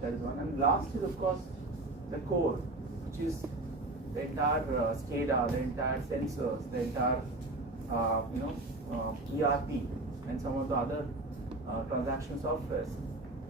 That is one. And last is, of course, the core, which is the entire SCADA, the entire sensors, the entire ERP, and some of the other transaction softwares.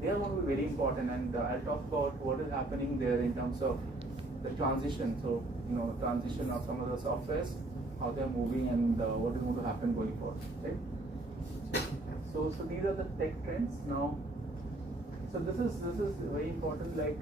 They are going to be very important, and I'll talk about what is happening there in terms of the transition. So, transition of some of the softwares, how they are moving, and what is going to happen going forward. Right? So these are the tech trends now. So this is very important. Like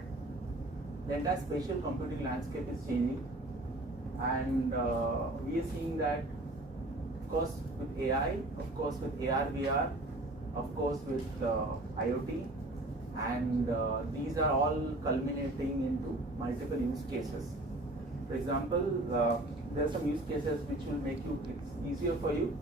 the entire spatial computing landscape is changing, and we are seeing that, of course, with AI, of course, with AR, VR, of course, with IoT, and these are all culminating into multiple use cases. For example, there are some use cases which will make it's easier for you.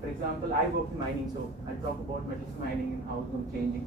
For example, I work in mining, so I'll talk about metals mining and how it's changing.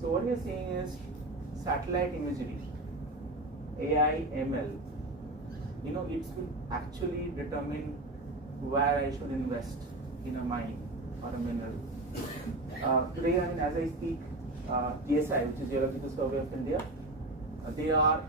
So what we are seeing is satellite imagery, AI, ML. It will actually determine where I should invest in a mine or a mineral. Today, as I speak, 𝗘𝘃, which is Geological Survey of India, they are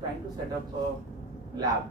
trying to set up a lab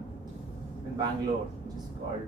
in Bangalore, which is called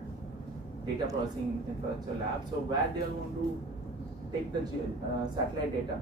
Data Processing Infrastructure Lab. So where they are going to take the satellite data,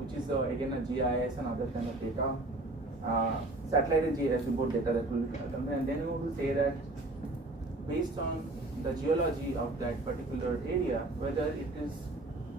which is again a GIS and other kind of data. Satellite and GIS both data that will come, and then we want to say that based on the geology of that particular area, whether it is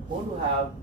going to have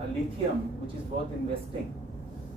a lithium which is worth investing,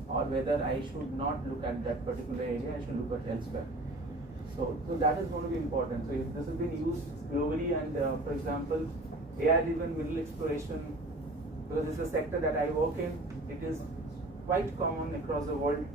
or whether I should not look at that particular area, I should look at elsewhere. So that is going to be important. So if this has been used globally, and for example, AI-driven mineral exploration, because this is a sector that I work in, it is quite common across the world.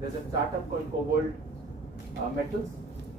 There's a startup called 𝗘𝗶𝗿𝗀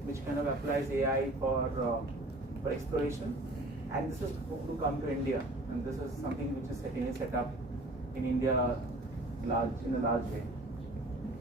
which kind of applies AI for exploration, and this is going to come to India, and this is something which is getting set up in India in a large way.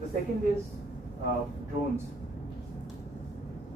The second is drones.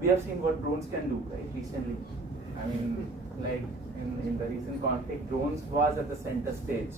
We have seen what drones can do, right, recently. I mean, like in the recent conflict, drones was at the center stage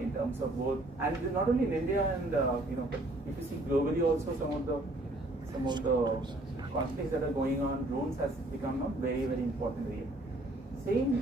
in terms of both, and not only in India, and but if you see globally also, some of the conflicts that are going on, drones has become a very, very important area. Same,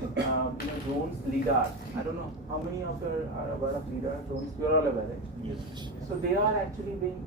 drones, LIDAR. I don't know how many of you are aware of LIDAR drones. You are all aware, right? Yes. So they are actually being,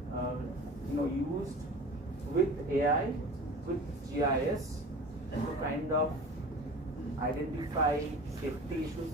used with AI, with GIS, to kind of identify safety issues.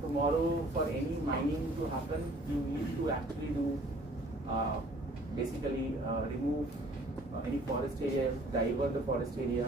Tomorrow, for any mining to happen, you need to actually do, basically remove any forest area, divert the forest area.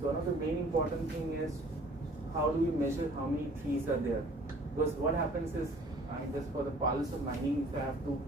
So one of the main important thing is, how do we measure how many trees are there? Because what happens is, just for the pulse of mining, if I have to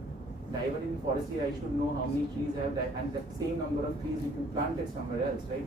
divert in forest area, I should know how many trees I have, and that same number of trees you can plant it somewhere else, right?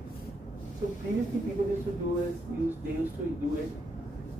So previously people used to do it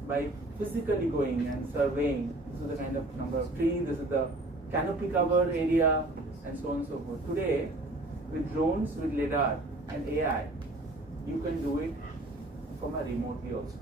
by physically going and surveying. This is the kind of number of trees, this is the canopy cover area, and so on and so forth. Today, with drones, with LIDAR and AI, you can do it from a remote view also.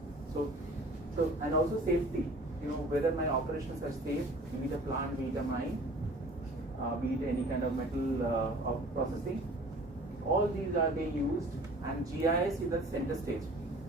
So and also safety. Whether my operations are safe, be it a plant, be it a mine, be it any kind of metal processing. All these are being used, and GIS is the center stage.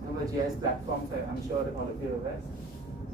The GIS platforms, I'm sure all of you are aware,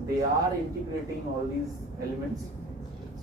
they are integrating all these elements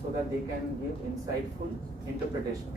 so that they can give insightful interpretation.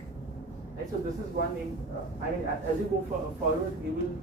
Right? So this is one thing. As you go forward, you will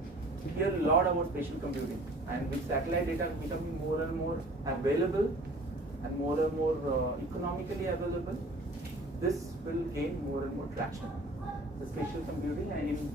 hear a lot about spatial computing, and with satellite data becoming more and more available and more economically available, this will gain more and more traction. The spatial computing, and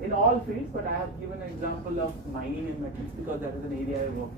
in all fields, but I have given an example of mining and metals because that is an area I work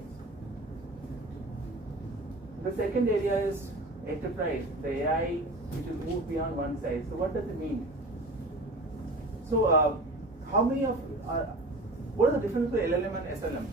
in. The second area is enterprise, the AI which will move beyond one side. So what does it mean? So how many of what is the difference between LLM and SLM?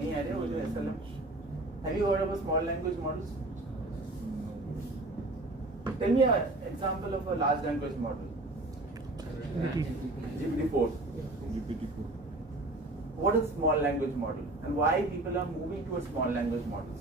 Any idea what is SLM? Have you heard of a small language models? Tell me an example of a large language model. GPT-4. What is small language model, and why people are moving towards small language models?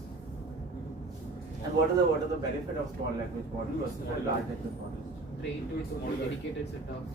And what are the benefit of small language model versus a large language model? Trained with only dedicated set of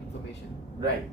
information. Right.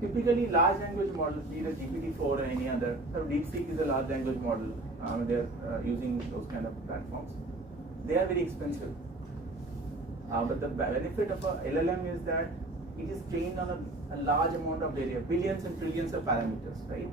Typically, large language models, be it GPT-4 or any other. So DeepSeek is a large language model. They're using those kind of platforms. They are very expensive. But the benefit of a LLM is that it is trained on a large amount of data, billions and trillions of parameters, right?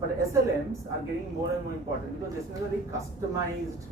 But SLMs are getting more and more important because this is a very customized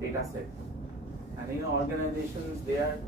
data set. And organizations, they're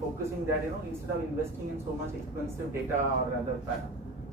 focusing that instead of investing in so much expensive data or rather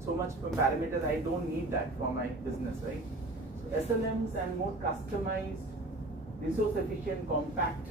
so much parameters, I don't need that for my business, right? So SLMs and more customized, resource efficient, compact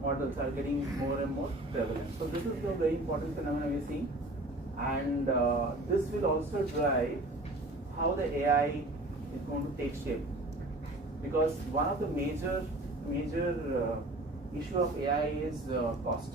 models are getting more and more prevalent. So this is a very important phenomenon we're seeing, and this will also drive how the AI is going to take shape. Because one of the major issue of AI is cost.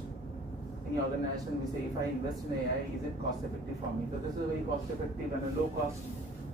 In the organization, we say, if I invest in AI, is it cost effective for me? So this is a very cost effective and a low cost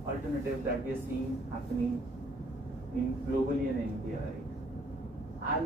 alternative that we are seeing happening in globally and in India, right?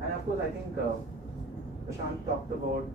And of course, I think Prashanth talked about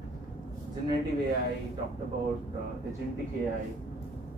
generative AI, talked about agentic AI,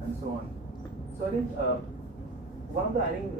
and so on. So I think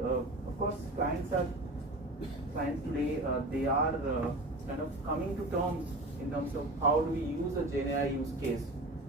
of course, clients today, they are kind of coming to terms in terms of how do we use a Gen AI use case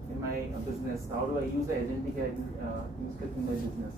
in my business, how do I use the agentic AI use case in my business.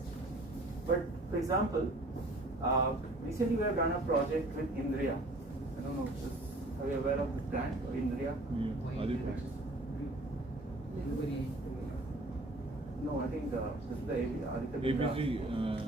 But for example, Recently, we have done a project with Indria. I don't know, are you aware of this brand, Indria? No, I think this is the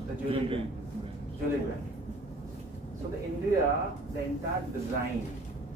the jewelry brand. So the Indria, the entire design,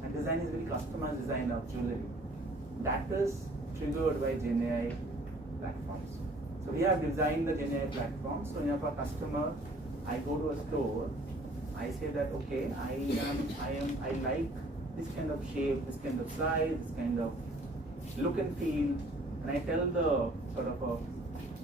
and design is very customized design of jewelry. That is triggered by GenAI platforms. So we have designed the GenAI platform. So if a customer, I go to a store, I say that okay, I like this kind of shape, this kind of size, this kind of look and feel, and I tell the sort of a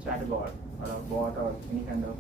chatbot or a bot or any kind of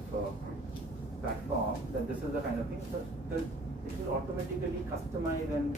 platform that this is the kind of thing. So it will automatically customize, and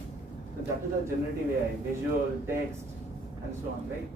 so that is a generative AI, visual, text, and so on, right?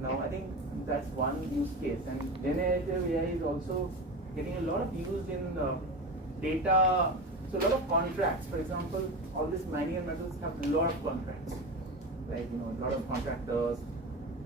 Now I think that's one use case, and generative AI is also getting a lot of use in data. So a lot of contracts, for example, all these mining and metals have a lot of contracts, like a lot of contractors,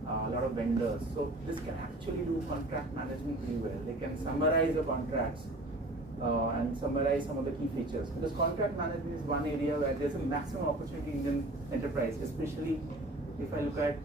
a lot of vendors. So this can actually do contract management pretty well. They can summarize the contracts and summarize some of the key features. Because contract management is one area where there's a maximum opportunity in Indian enterprise, especially if I look at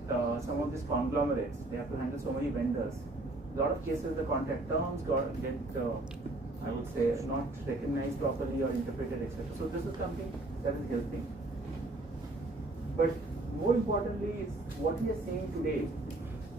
some of these conglomerates. They have to handle so many vendors. A lot of cases the contract terms get I would say not recognized properly or interpreted, etc. So this is something that is helping. But more importantly is what we are seeing today.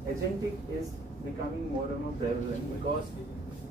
Agentic is becoming more and more prevalent because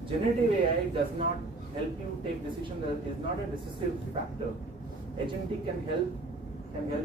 generative AI does not help you take decisions. That is not a decisive factor. Agentic can help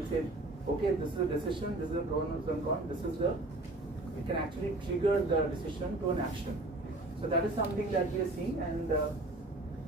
say, okay, this is a decision, this is a pro and con, this is the, it can actually trigger the decision to an action. So that is something that we are seeing, and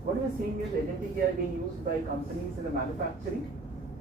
what we are seeing is agentic AI being used by companies in the manufacturing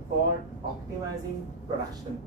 for optimizing production,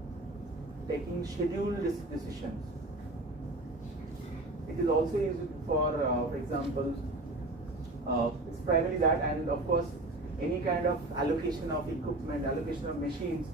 taking scheduled decisions. It is also used for example, it's primarily that, and of course, any kind of allocation of equipment, allocation of machines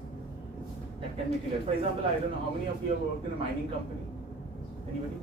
that can be triggered. For example, I don't know how many of you have worked in a mining company. Anybody?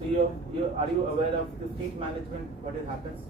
So are you aware of the fleet management? What it happens?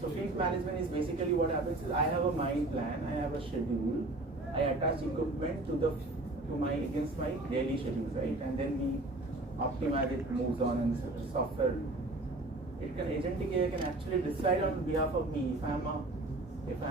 So fleet management is basically what happens is I have a mine plan, I have a schedule, I attach equipment against my daily schedule, right? And then we optimize it, moves on, and software. Agentic AI can actually decide on behalf of me if I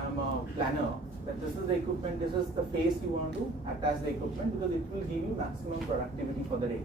am a planner that this is the equipment, this is the phase you want to attach the equipment, because it will give you maximum productivity for the day.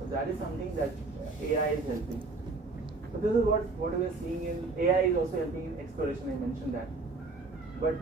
So that is something that AI is helping. So this is what we are seeing in AI is also helping in exploration. I mentioned that. But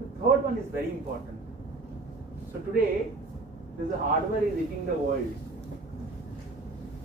the third one is very important. So today, the hardware is eating the world.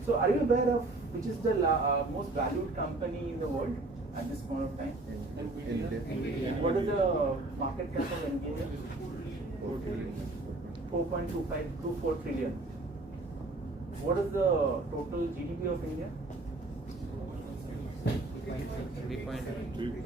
So are you aware of which is the most valued company in the world at this point of time? NVIDIA. What is the market cap of NVIDIA? 4.24 trillion. What is the total GDP of India?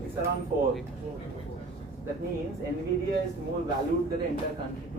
It's around 4. That means NVIDIA is more valued than the entire country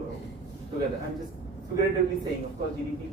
together. I'm just figuratively saying, of course, GDP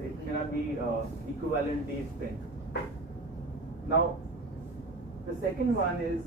it cannot be equivalently spent. Now, the second one is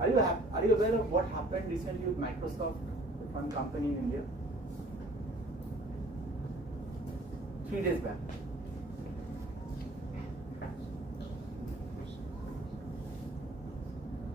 are you aware of what happened recently with Microsoft, one company in India? 3 days back.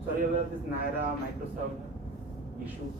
So are you aware of this Naira Microsoft issue?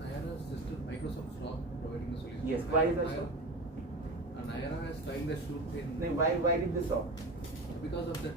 Naira system, Microsoft stopped providing the solution. Yes, why is that so? Naira has timed the shoot in. Why did this stop? Because of that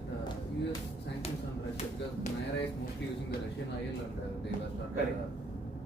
US sanctions on Russia, because Naira is mostly using the Russian oil and they were started. Correct.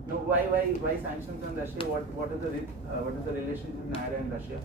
No, why sanctions on Russia? What is the relationship with Naira and Russia?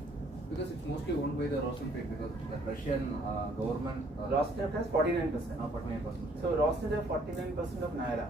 Because it's mostly owned by the Rosneft, because the Russian government. Rosneft has 49%. 49%. So Rosneft has 49% of Naira,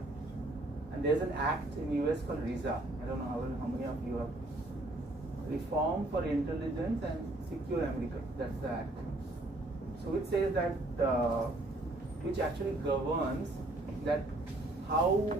and there's an act in US called RISA. I don't know how many of you have. Reform for Intelligence and Secure America. That's the act. So it says that which actually governs that how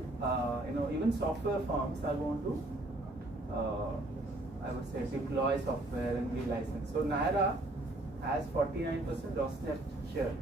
even software firms are going to I would say deploy software and be licensed. So Naira has 49% Rosneft share.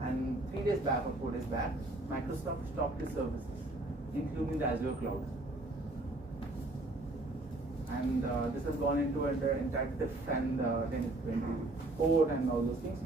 And 3 days back or 4 days back, Microsoft stopped its services, including the Azure cloud. And this has gone into the entire TIF and then it went to port and all those things.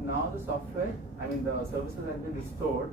Now the software, I mean the services have been restored,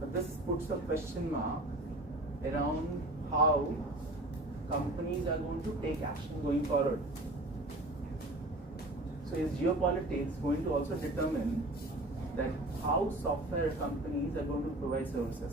but this puts a question mark around how companies are going to take action going forward. So is geopolitics going to also determine that how software companies are going to provide services?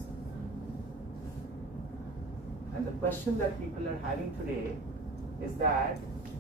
And the question that people are having today is that,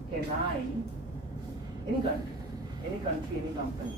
can I, any country, any company,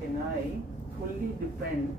can I fully depend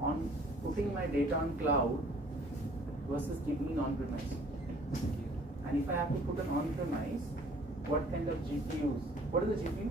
on putting my data on cloud versus keeping it on-premise? And if I have to put it on-premise, what kind of GPUs? What are the GPUs?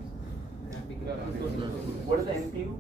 What is the NPU?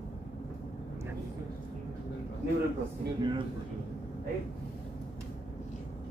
Neural processing. Right?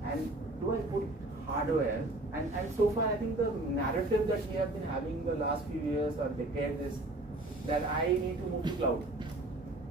And do I put hardware? And so far, I think the narrative that we have been having the last few years or decades is that I need to move to cloud.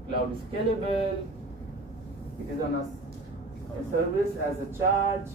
Cloud is scalable. It is on a service as a charge.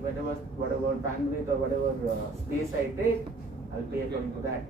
Whatever bandwidth or whatever space I take, I'll pay according to that.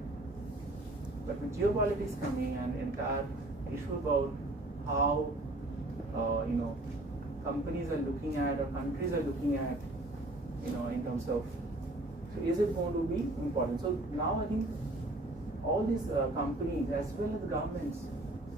But with geopolitics coming and entire issue about how companies are looking at or countries are looking at, in terms of, so is it going to be important? So now I think all these companies as well as governments,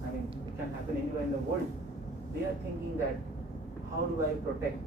I mean it can happen anywhere in the world, they are thinking that how do I protect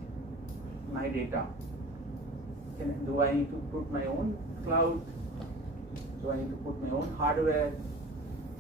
my data? Do I need to put my own cloud? Do I need to put my own hardware?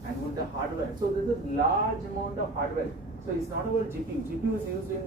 And with the hardware, so there's a large amount of hardware. So it's not about GPU. GPU is used in,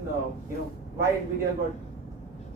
why Nvidia got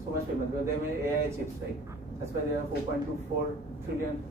so much famous? Because they made AI chips, right? That's why they have $4.24 trillion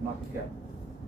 market cap.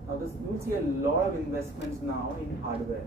Now you will see a lot of investments now in hardware.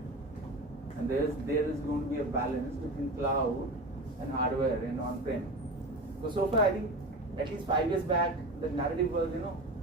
And there is going to be a balance between cloud and hardware and on-prem. So far, I think at least 5 years back, the narrative was,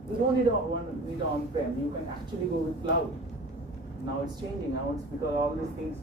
you don't need on-prem. You can actually go with cloud. Now it's changing. Now it's because all these things,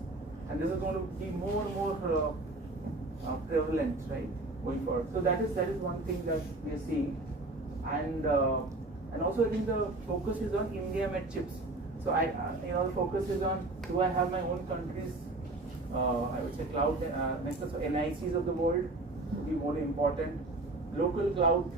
and this is going to be more and more prevalent, right, going forward. So that is one thing that we are seeing, and also I think the focus is on India-made chips. So the focus is on, do I have my own countries? I would say cloud methods, so NICs of the world would be more important. Local cloud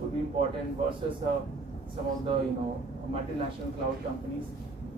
would be important versus some of the multinational cloud companies.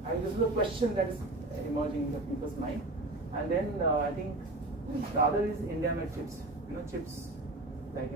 And this is a question that is emerging in people's mind. And then I think the other is India-made chips. Chips like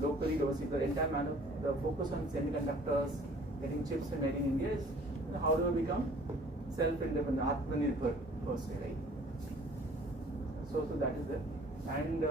locally domestic. The entire the focus on semiconductors, getting chips made in India is how do we become self-independent, Atmanirbhar per se, right? So that is there. And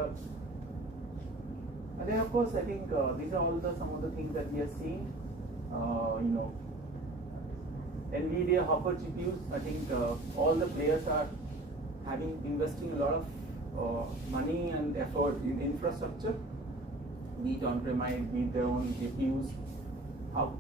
then of course I think these are all some of the things that we are seeing. NVIDIA Hopper GPUs, I think all the players are investing a lot of money and effort in infrastructure, be it on-premise, be it their own GPUs,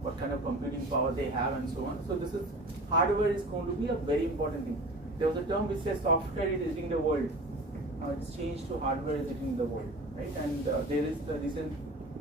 what kind of computing power they have and so on. So this is, hardware is going to be a very important thing. There was a term which says software is eating the world. Now it's changed to hardware is eating the world, right? And there is the recent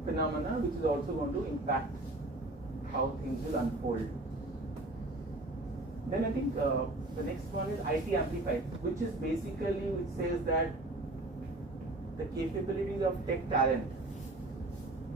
phenomena which is also going to impact how things will unfold. Then I think the next one is IT amplified, which is basically, which says that the capabilities of tech talent,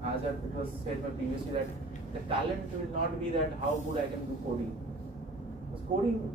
as it was said previously, that the talent will not be that how good I can do coding. Because coding,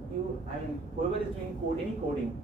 whoever is doing any coding,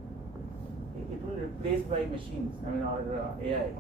it will be replaced by machines, or AI.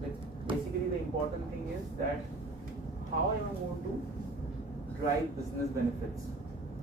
So it's basically the important thing is that how I am going to drive business benefits.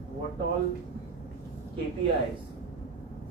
What all KPIs,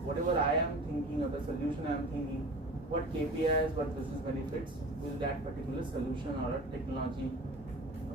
whatever I am thinking or the solution I am thinking, what KPIs, what business benefits will that particular solution or a technology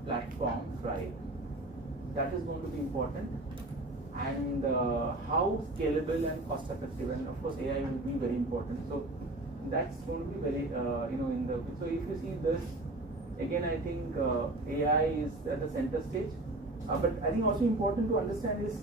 platform drive? That is going to be important. And how scalable and cost effective, and of course AI will be very important. So that's going to be very, so if you see this, again, I think AI is at the center stage. But I think also important to understand is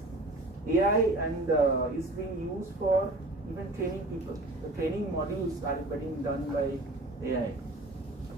AI and is being used for even training people. The training modules are getting done by AI.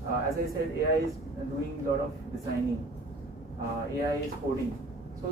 As I said, AI is doing a lot of designing. AI is coding. So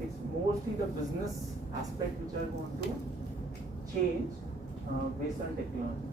it's mostly the business aspect which are going to change based on technology.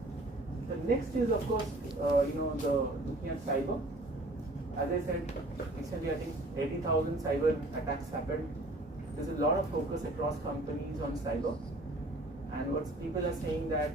The next is, of course, looking at cyber. As I said, recently I think 80,000 cyber attacks happened. There's a lot of focus across companies on cyber. And what people are saying that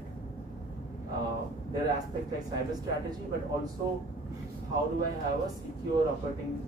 there are aspects like cyber strategy, but also how do I have a secure operating,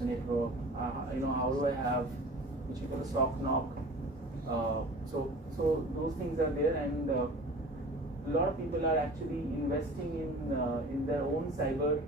network? How do I have which you call a SOC knock? So those things are there, and a lot of people are actually investing in their own cyber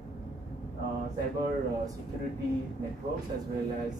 security networks, as well as,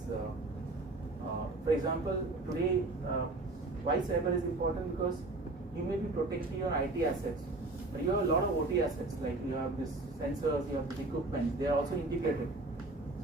for example, today, why cyber is important? Because you may be protecting your IT assets, but you have a lot of OT assets, like you have this sensors, you have this equipment, they are also integrated.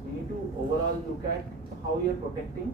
So you need to overall look at how you are protecting,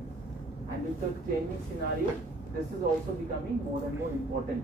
and with the changing scenario, this is also becoming more and more important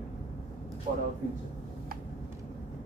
for our future.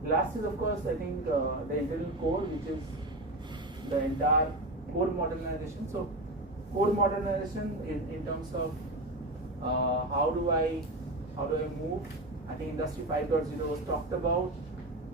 Last is, of course, I think the internal core, which is the entire core modernization. So core modernization in terms of how do I move? I think Industry 5.0 was talked about.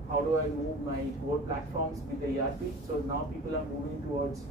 How do I move my core platforms with the ERP? So now people are moving towards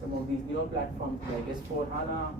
some of these newer platforms like S4HANA,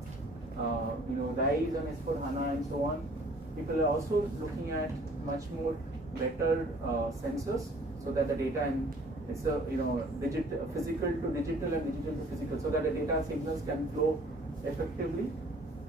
DICE on S4HANA and so on. People are also looking at much more better sensors, so that the data it's a physical to digital and digital to physical, so that the data signals can flow effectively,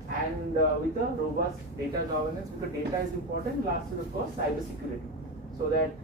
and with a robust data governance, because data is important. Last is, of course, cyber security, so that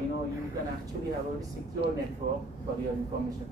you can actually have a very secure network for your information.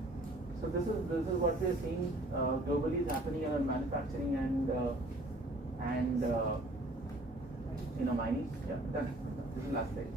So this is what we are seeing globally is happening in manufacturing and mining. Yeah, done. This is last slide.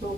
So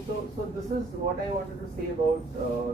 this is what I wanted to say about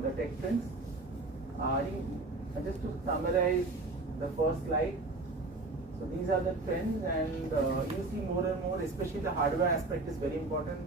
the tech trends. Just to summarize the first slide. So these are the trends, and you see more and more, especially the hardware aspect is very important.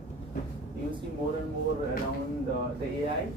You see more and more around the AI,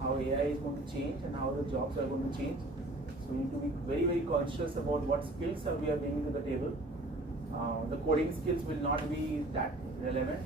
how AI is going to change and how the jobs are going to change. So we need to be very, very conscious about what skills we are bringing to the table. The coding skills will not be that relevant.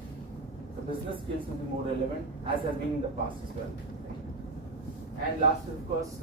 The business skills will be more relevant, as has been in the past as well. And last, of course,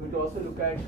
we will also look at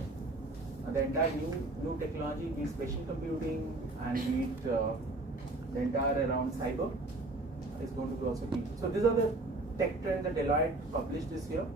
the entire new technology, be it spatial computing and be it the entire around cyber is going to be also key. So these are the tech trends that Deloitte published this year,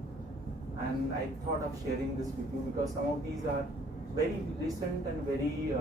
and I thought of sharing this with you because some of these are very recent and very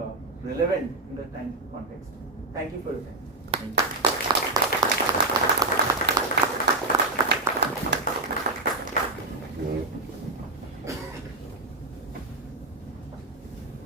relevant in the time context. Thank you for your time.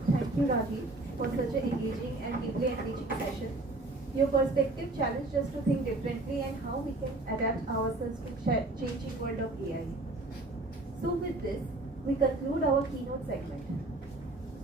Thank you, Rajiv, for such an engaging and deeply enriching session. Your perspective challenged us to think differently and how we can adapt ourselves to changing world of AI. So with this, we conclude our keynote segment.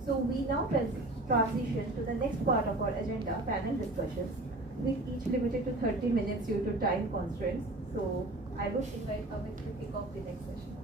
So we now transition to the next part of our agenda, panel discussions, with each limited to 30 minutes due to time constraints. So I would invite Amit to kick off the next session.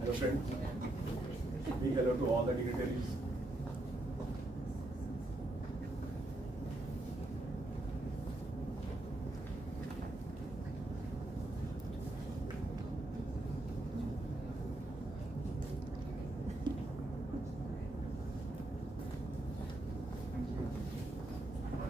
Hello friends, big hello to all the dignitaries.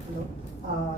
Hello.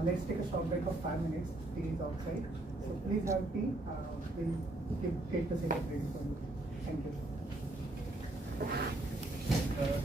Let's take a short break of 5 minutes. Tea is outside. So please have tea. We'll take the seat ready for you. Thank you.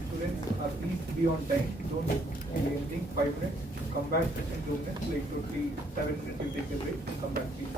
Students, please be on time. Don't do anything. 5 minutes. Come back in 2 minutes. Like totally 7 minutes. You take a break. Come back, please.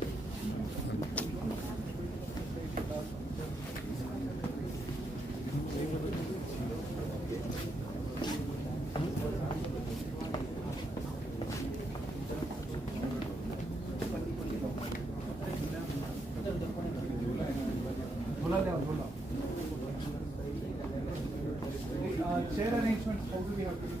Chair arrangements, how do we have to do it?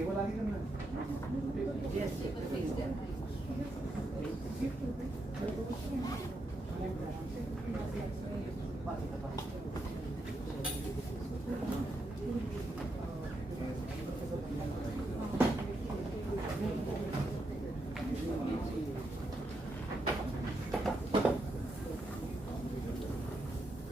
Table आगे करना है? Yes, please.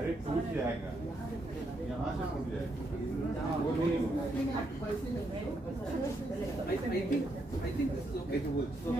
अरे टूट जाएगा, यहाँ से टूट जाएगा, वो नहीं होगा। I think this is okay. So we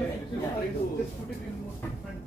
are trying to just put it in more different.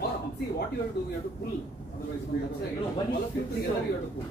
Or see what you have to do. You have to pull. Otherwise, from that side, all of you together you have to pull.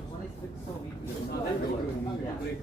Great.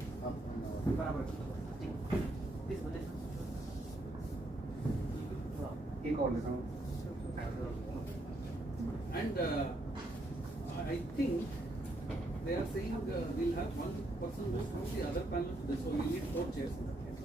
And I think they are saying we'll have one person move from the other panel to this, so we need 4 chairs in that case.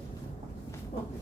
Okay.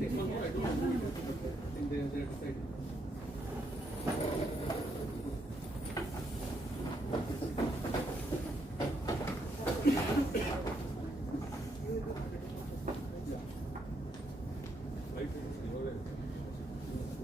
Next one more, I don't know. I think they decided.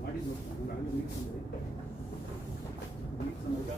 What is it? I'm trying to meet somebody. Meet somebody.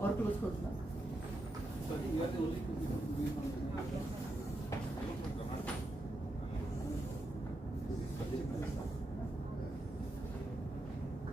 और close करना Sorry, you are the only 2 people who will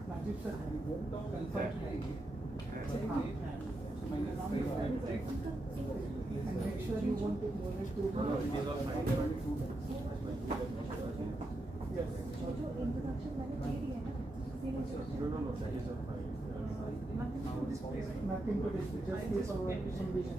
Najib sir, and make sure you won't take more than 2 Yes. Nothing to discuss, just keep our Envision.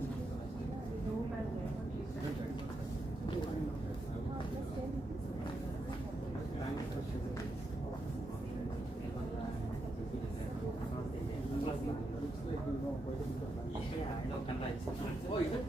Oh, is it?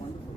Wonderful.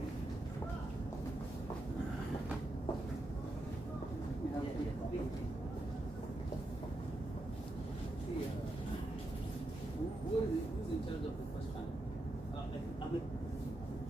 Who's in charge of the first panel?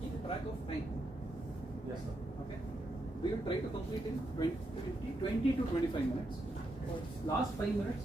Keep track of time. Yes, sir. Okay. We will try to complete in 20 to 25 minutes. Last 5 minutes,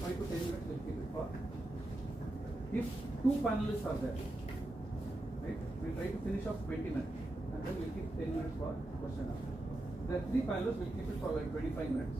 5 to 10 minutes, we'll keep it for. If 2 panelists are there, right, we'll try to finish off 20 minutes, and then we'll keep 10 minutes for question and answer. There are 3 panelists, we'll keep it for like 25 minutes.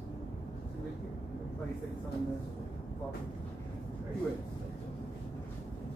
So we'll keep 5, 6, 7 minutes for Q&A.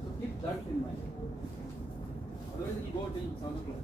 So keep that in mind. Otherwise, it will go till 7 o'clock.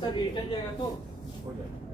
Sir return जाएगा तो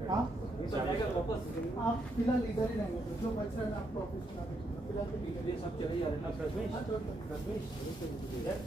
हाँ जाएगा वापस आप फिलहाल इधर ही रहेंगे तो जो बच रहा है आपको ऑफिस में फिलहाल तो ये सब चले जा रहे हैं प्रथमेश इधर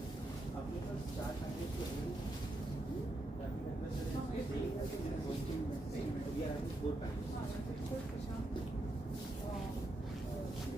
अपने पास 4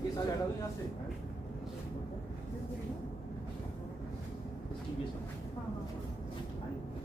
ये सारे हटा दो यहाँ से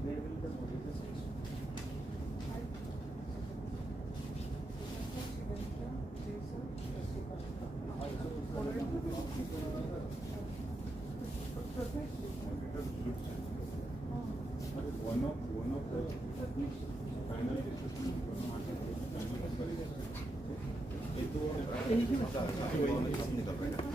where will the molecular station? One of the final discussion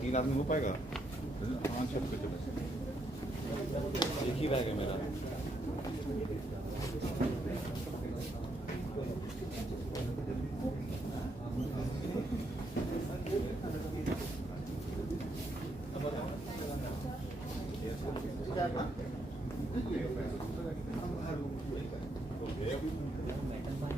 तीन आदमी हो पाएगा? 5-6 एक ही बैग है मेरा।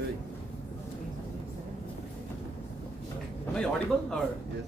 Am I audible or? Yes.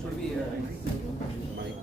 Should we? Mic.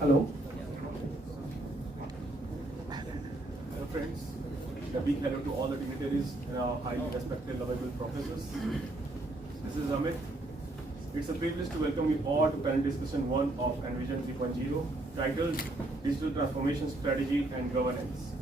Hello. Hello friends, a big hello to all the dignitaries and our highly respected, lovable professors. This is Amit. It's a privilege to welcome you all to panel discussion 1 of Envision 3.0 titled Digital Transformation Strategy and Governance.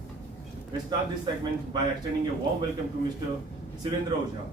Let's start this segment by extending a warm welcome to Mr. 𝗧𝗵𝗲.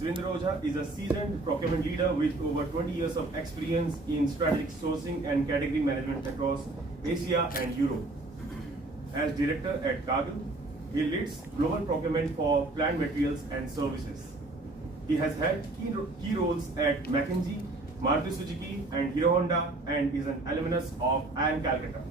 𝗧𝗵𝗲 is a seasoned procurement leader with over 20 years of experience in strategic sourcing and category management across Asia and Europe. As director at Cargill, he leads global procurement for plant materials and services. He has had key roles at McKinsey, Maruti Suzuki, and Hero Honda, and is an alumnus of IIM Calcutta.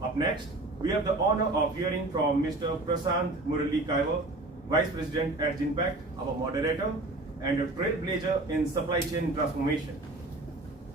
Up next, we have the honor of hearing from Mr. Prashanth Murali Kaivar, Vice President at 𝗘𝗃𝗏, our moderator, and a trailblazer in supply chain transformation.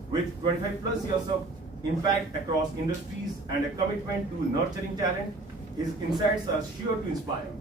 With 25 plus years of impact across industries and a commitment to nurturing talent, his insights are sure to inspire.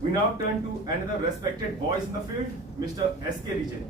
We now turn to another respected voice in the field, Mr. 𝗘𝗃𝗏𝗧𝗵𝗂𝗃.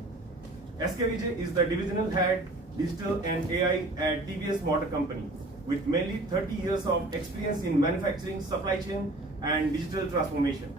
𝗘𝗃𝗃𝗏𝗧𝗵𝗂𝗃 is the divisional head, Digital and AI at TVS Motor Company, with mainly 30 years of experience in manufacturing, supply chain, and digital transformation.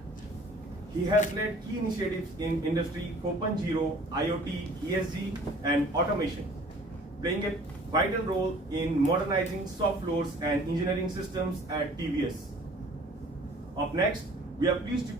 He has led key initiatives in Industry 4.0, IoT, ESG, and automation, playing a vital role in modernizing soft floors and engineering systems at TVS. Up next, we are pleased to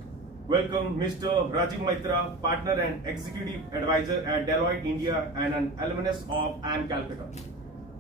welcome Mr. 𝗓𝗵𝗿𝗃, partner and executive advisor at Deloitte India and an alumnus of IIM Calcutta.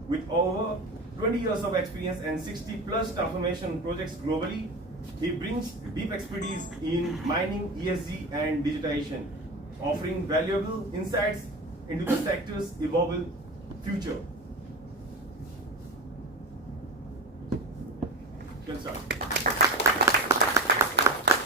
With over 20 years of experience and 60 plus transformation projects globally, he brings deep expertise in mining, ESG, and digitization, offering valuable insights into the sector's evolving future. You can start.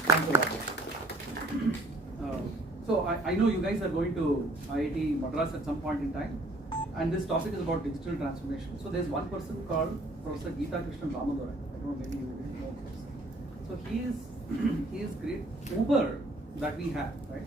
Thanks a lot. So I know you guys are going to IIT Madras at some point in time, and this topic is about digital transformation. So there's one person called Professor 𝗕𝗃𝗏𝗏 𝗠𝗵𝗏. I don't know, maybe you know this. So he is great Uber that we have, right?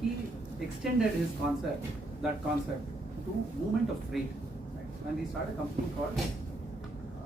He extended his concept to movement of freight, right? And he started a company called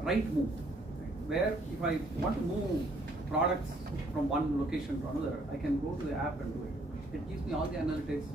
Rightmove, right? Where if I want to move products from one location to another, I can go to the app and do it. It gives me all the analytics.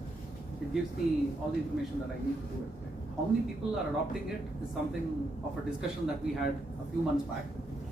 It gives me all the information that I need to do it. Right? How many people are adopting it is something of a discussion that we had a few months back.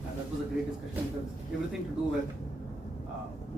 And that was a great discussion because everything to do with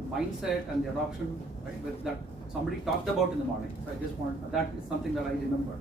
mindset and the adoption, right? With that somebody talked about in the morning. So I just want, that is something that I remember.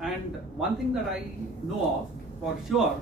And one thing that I know of for sure,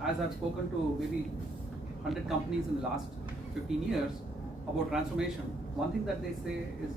as I've spoken to maybe 100 companies in the last 15 years about transformation, one thing that they say is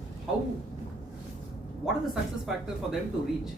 what are the success factors for them to reach,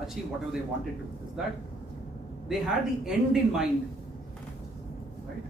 achieve whatever they wanted to do, is that they had the end in mind, right?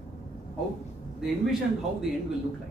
How they envisioned how the end will look like.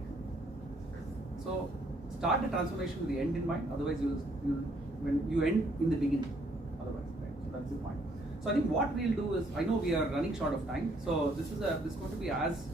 So start the transformation with the end in mind. Otherwise, when you end in the beginning. Otherwise, right? So that's the point. So I think what we'll do is, I know we are running short of time. So this is going to be as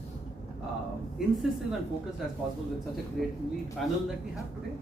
incisive and focused as possible with such a great panel that we have today.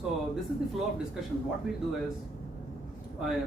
So this is the flow of discussion. What we'll do is, I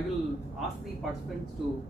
will ask the participants to,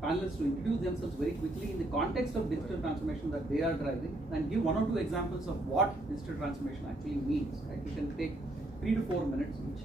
panelists to introduce themselves very quickly in the context of digital transformation that they are driving and give 1 or 2 examples of what digital transformation actually means. Right? We can take 3 to 4 minutes each.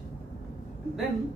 And then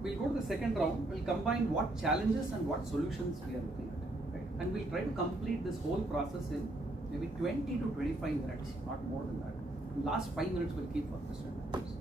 we'll go to the second round. We'll combine what challenges and what solutions we are looking at. Right? And we'll try to complete this whole process in maybe 20 to 25 minutes, not more than that. The last 5 minutes we'll keep for question and answers.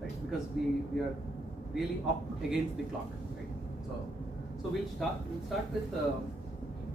Right? Because we are really up against the clock, right? So we'll start with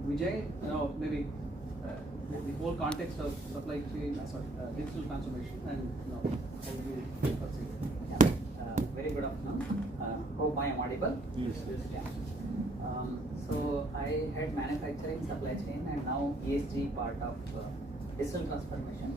Vijay, maybe the whole context of supply chain, digital transformation, and how you perceive it. Very good afternoon. Hope I am audible. Yes. Yeah. So I had manufacturing, supply chain, and now ESG part of digital transformation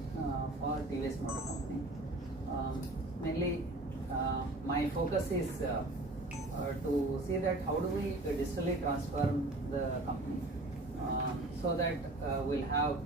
for TVS Motor Company. Mainly, my focus is to see that how do we digitally transform the company so that we'll have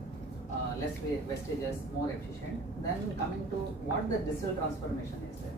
less wastages, more efficient. Then coming to what the digital transformation is there.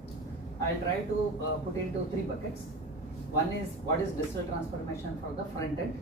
I'll try to put into three buckets. One is what is digital transformation for the front end,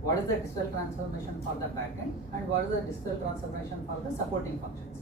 what is the digital transformation for the back end, and what is the digital transformation for the supporting functions.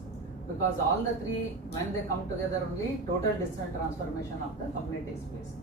Because all the three, when they come together only, total digital transformation of the company takes place.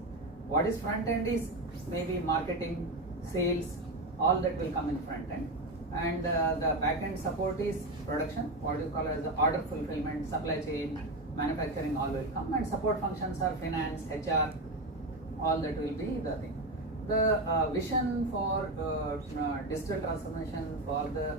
What is front end is maybe marketing, sales, all that will come in front end. And the back end support is production, what you call as the order fulfillment, supply chain, manufacturing, all will come. And support functions are finance, HR, all that will be the thing. The vision for digital transformation for the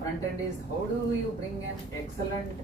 front end is how do you bring an excellent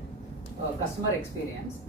customer experience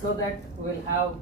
so that we'll have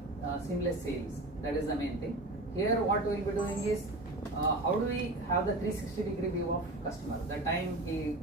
seamless sales. That is the main thing. Here what we'll be doing is how do we have the 360-degree view of customer, the time he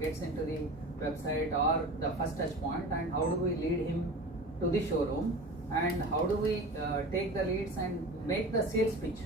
gets into the website or the first touch point, and how do we lead him to the showroom, and how do we take the leads and make the sales pitch.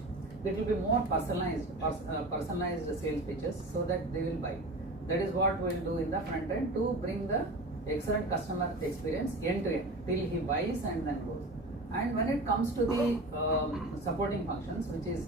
It will be more personalized sales pitches so that they will buy. That is what we will do in the front end to bring the excellent customer experience end to end till he buys and then goes. And when it comes to the supporting functions, which is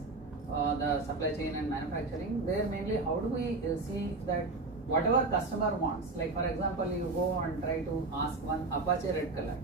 the supply chain and manufacturing, there mainly how do we see that whatever customer wants, like for example you go and try to ask one Apache red color,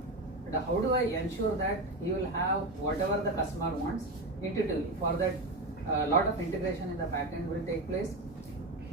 but how do I ensure that he will have whatever the customer wants intuitively? For that a lot of integration in the back end will take place.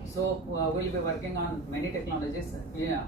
So we'll be working on many technologies,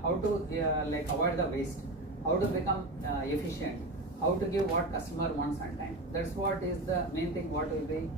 how to like avoid the waste, how to become efficient, how to give what customer wants on time. That's what is the main thing, what will be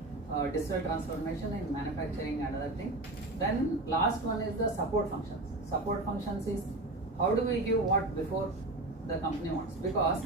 digital transformation in manufacturing, another thing. Then last one is the support functions. Support functions is how do we give what before the company wants, because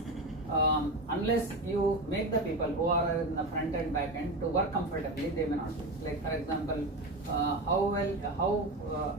unless you make the people who are in the front and back end to work comfortably, they may not do. Like for example, how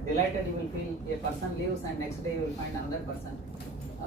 delighted you will feel a person leaves and next day you will find another person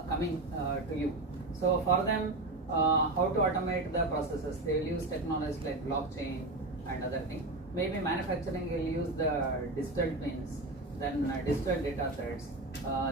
coming to you. So for them, how to automate the processes, they will use technologies like blockchain and other things. Maybe manufacturing will use the digital twins, then digital data threads,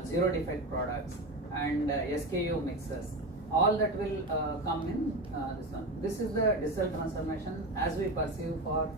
zero defect products, and SKU mixes. All that will come in this one. This is the digital transformation as we pursue for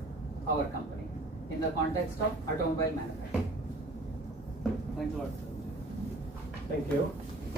our company in the context of automobile manufacturing. Thanks a lot. Thank you.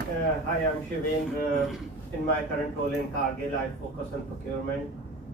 Hi, I'm 𝗕𝗃𝗃. In my current role in Kargil, I focus on procurement,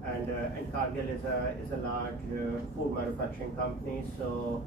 and Kargil is a large food manufacturing company. So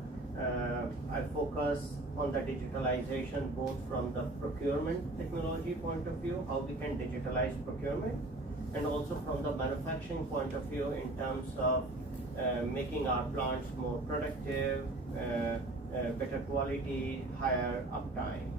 I focus on the digitalization both from the procurement technology point of view, how we can digitalize procurement, and also from the manufacturing point of view in terms of making our plants more productive, better quality, higher uptime.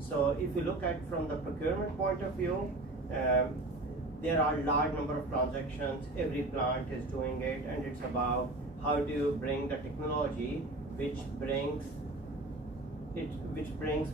So if you look at from the procurement point of view, there are large number of transactions, every plant is doing it, and it's about how do you bring the technology which brings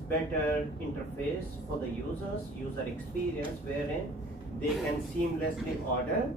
better interface for the users, user experience, wherein they can seamlessly order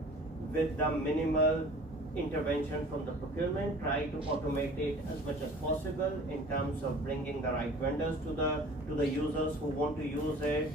with the minimal intervention from the procurement, try to automate it as much as possible in terms of bringing the right vendors to the users who want to use it,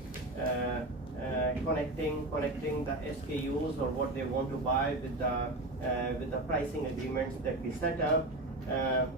connecting the SKUs or what they want to buy with the pricing agreements that we set up.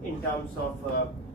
In terms of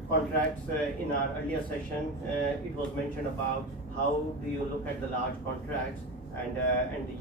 contracts, in our earlier session, it was mentioned about how do you look at the large contracts and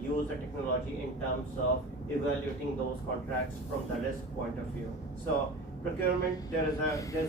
use the technology in terms of evaluating those contracts from the risk point of view. So procurement, there is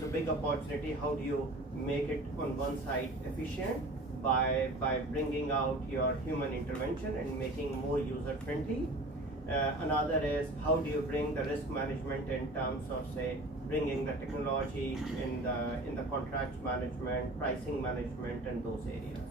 a big opportunity. How do you make it on one side efficient by bringing out your human intervention and making more user friendly, Another is how do you bring the risk management in terms of, say, bringing the technology in the contracts management, pricing management, and those areas.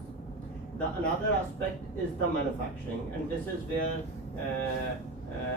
Another aspect is the manufacturing, and this is where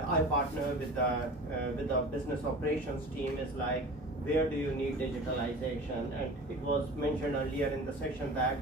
I partner with the business operations team. Is like, where do you need digitalization? And it was mentioned earlier in the session that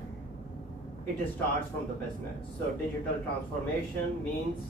it starts from the business. So digital transformation means,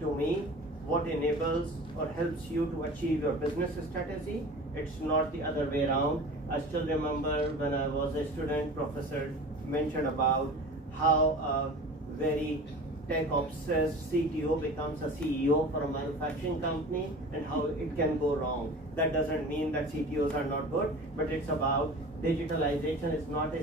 to me, what enables or helps you to achieve your business strategy. It's not the other way around. I still remember when I was a student, professor mentioned about how a very tech-obsessed CTO becomes a CEO for a manufacturing company, and how it can go wrong. That doesn't mean that CTOs are not good, but it's about digitalization is not a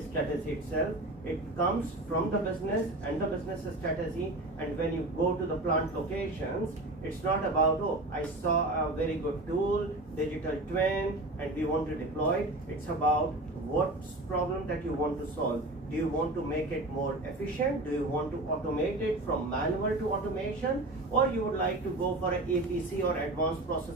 strategy itself. It comes from the business and the business strategy, and when you go to the plant locations, it's not about, oh, I saw a very good tool, digital twin, and we want to deploy it. It's about what's problem that you want to solve. Do you want to make it more efficient? Do you want to automate it from manual to automation? Or you would like to go for an APC or advanced process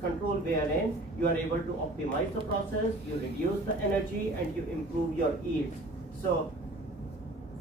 control, wherein you are able to optimize the process, you reduce the energy, and you improve your yields. So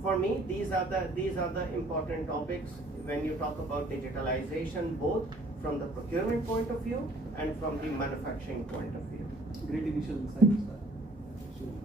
for me, these are the important topics when you talk about digitalization, both from the procurement point of view and from the manufacturing point of view. Great initial insights.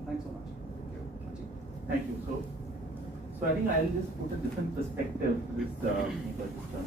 Thanks so much. Thank you. So I think I'll just put a different perspective to this ecosystem.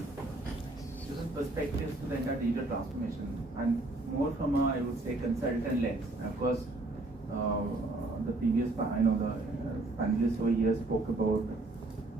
Different perspectives to the entire digital transformation, and more from a, I would say, consultant lens. Of course, the previous, the panelists over here spoke about,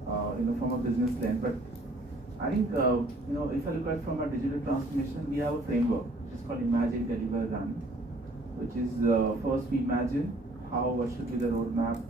from a business lens. But I think, if I look at from a digital transformation, we have a framework. It's called Imagine, Deliver, Run, which is first we imagine what should be the roadmap,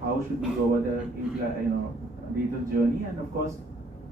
how should we go over the digital journey, and of course,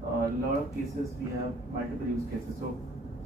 a lot of cases we have multiple use cases. So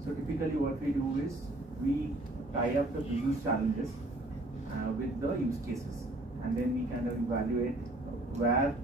typically what we do is we tie up the business challenges with the use cases, and then we kind of evaluate where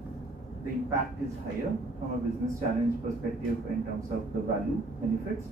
the impact is higher from a business challenge perspective in terms of the value, benefits,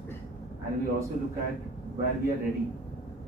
and we also look at where we are ready.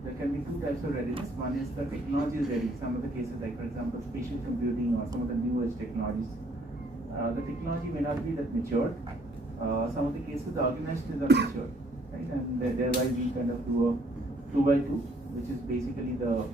There can be two types of readiness. One is the technology is ready. Some of the cases, like for example, spatial computing or some of the new age technologies, the technology may not be that matured. Some of the cases, the organizations are matured, right? And thereby we kind of do a 2x2, which is basically the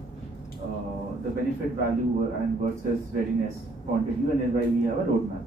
benefit value and versus readiness point of view, and thereby we have a roadmap.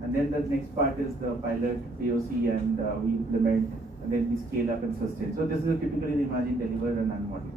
And then the next part is the pilot, POC, and we implement, and then we scale up and sustain. So this is typically the Imagine, Deliver, and Run model.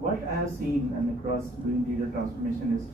What I have seen and across doing digital transformation is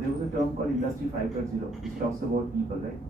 there was a term called Industry 5.0, which talks about people, right?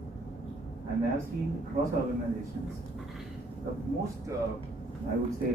And I have seen across organizations the most, I would say,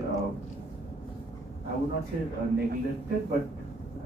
I would not say neglected, but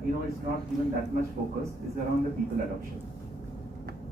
it's not even that much focus, is around the people adoption.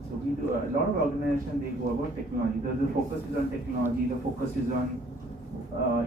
So we do a lot of organizations, they go about technology. The focus is on technology, the focus is on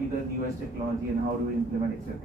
either new age technology and how do we implement, etc.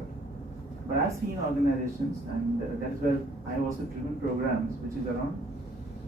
But I've seen organizations, and that is where I have also driven programs, which is around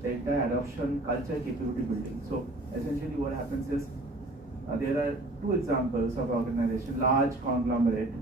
data adoption, culture, capability building. So essentially what happens is, there are two examples of organization, large conglomerate.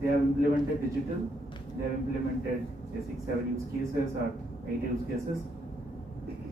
They have implemented digital, they have implemented say 6-7 use cases or 8 use cases.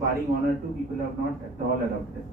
Barring one or two, people have not at all adopted.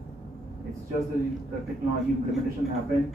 It's just the technology implementation happened,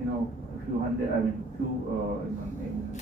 a few hundred,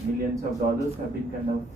millions of dollars have been kind of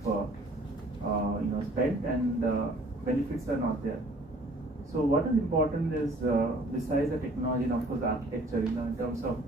spent, and benefits are not there. So what is important is, besides the technology and of course the architecture, in terms of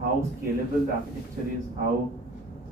how scalable the architecture is, how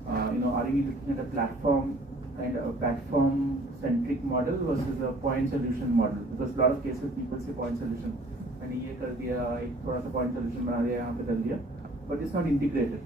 are we looking at a platform kind of a platform-centric model versus a point solution model? Because a lot of cases people say point solution, and ये कर दिया, एक थोड़ा सा point solution बना दिया, यहाँ पे कर दिया, but it's not integrated.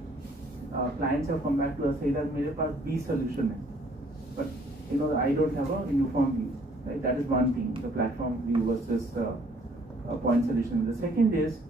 Clients have come back to us say that मेरे पास 20 solution है, but I don't have a uniform view. Right? That is one thing, the platform view versus point solution. The second is,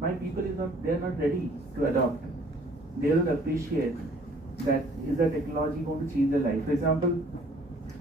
my people they are not ready to adopt. They don't appreciate that is the technology going to change their life. For example,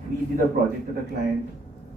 we did a project with a client,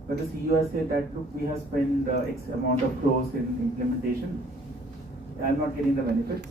but the CEO said that, look, we have spent X amount of crores in implementation, I'm not getting the benefits,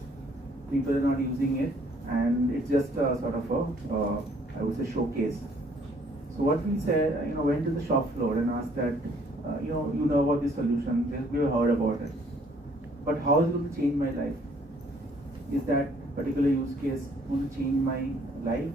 people are not using it, and it's just a sort of a, I would say, showcase. So what we said, went to the shop floor and asked that, you know about this solution, we have heard about it, but how is it going to change my life? Is that particular use case going to change my life?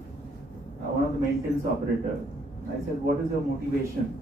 One of the maintenance operator, I said, what is your motivation?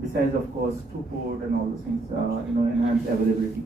Besides, of course, throughput and all those things, enhance availability.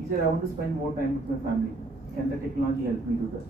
He said, I want to spend more time with my family. Can the technology help me do that?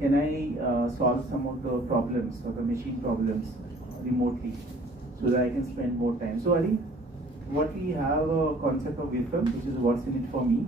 Can I solve some of the problems or the machine problems remotely so that I can spend more time? So I think what we have a concept of 𝗘𝗏, which is what's in it for me.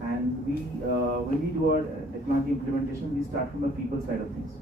And when we do our technology implementation, we start from the people side of things.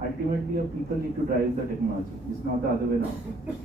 Ultimately, people need to drive the technology. It's not the other way around.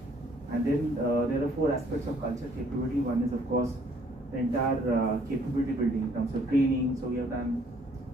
And then there are 4 aspects of culture capability. One is, of course, the entire capability building in terms of training. So we have done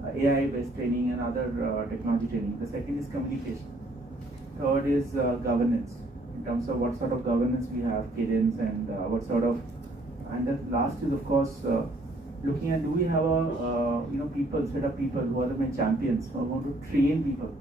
AI-based training and other technology training. The second is communication. Third is governance, in terms of what sort of governance we have, cadence, and what sort of. And the last is, of course, looking at, do we have a set of people who are the main champions who are going to train people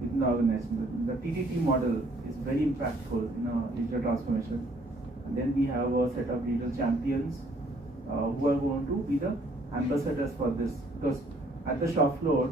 within the organization. The TTT model is very impactful in digital transformation. And then we have a set of digital champions who are going to be the ambassadors for this. Because at the shop floor,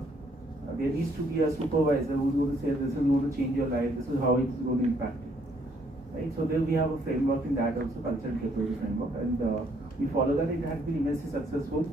there needs to be a supervisor who is going to say, this is going to change your life, this is how it is going to impact you. Right? So there we have a framework in that also, culture and capability framework, and we follow that. It has been immensely successful.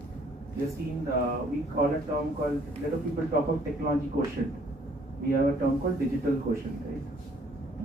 We have seen, we call a term called, a lot of people talk of technology quotient. We have a term called digital quotient, right?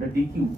The DQ.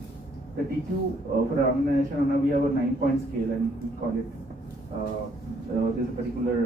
The DQ for our organization, we have a 9-point scale, and we call it, there's a particular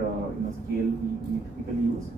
scale we typically use.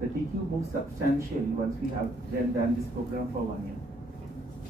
The DQ moves substantially once we have then done this program for 1 year.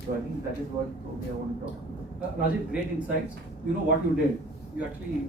So I think that is what I want to talk about. Rajiv, great insights. You know what you did? You actually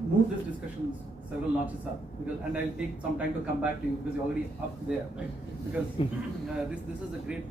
moved this discussion several notches up, and I'll take some time to come back to you because you're already up there, right? Because this is a great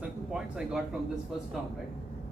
certain points I got from this first round, right?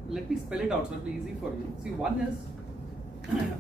Let me spell it out so it'll be easy for you. See, one is,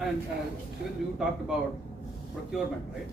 and Shiven, you talked about procurement, right?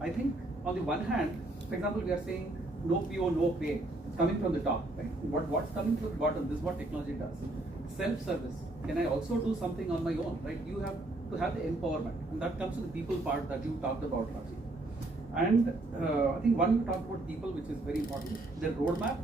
I think on the one hand, for example, we are saying no PO, no pay. It's coming from the top, right? What's coming from the bottom? This is what technology does. Self-service. Can I also do something on my own, right? You have to have the empowerment, and that comes to the people part that you talked about, Rajiv. And I think one, you talked about people, which is very important. Their roadmap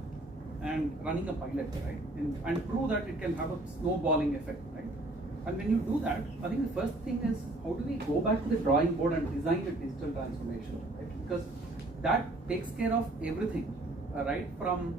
and running a pilot, right? And prove that it can have a snowballing effect, right? And when you do that, I think the first thing is, how do we go back to the drawing board and design a digital transformation, right? Because that takes care of everything, right? From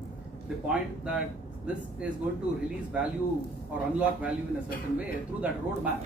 the point that this is going to release value or unlock value in a certain way through that roadmap.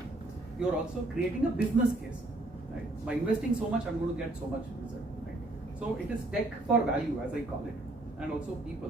You're also creating a business case, right? By investing so much, I'm going to get so much result, right? So it is tech for value, as I call it, and also people.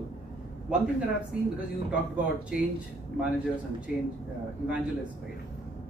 One thing that I've seen, because you talked about change managers and change evangelists, right?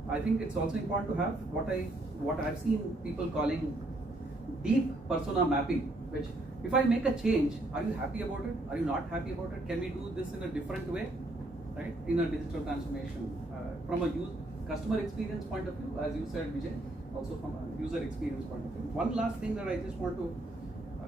I think it's also important to have what I've seen people calling deep persona mapping, which if I make a change, are you happy about it? Are you not happy about it? Can we do this in a different way, right? In a digital transformation, from a customer experience point of view, as you said, Vijay, also from a user experience point of view. One last thing that I just want to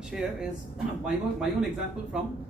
share is my own example from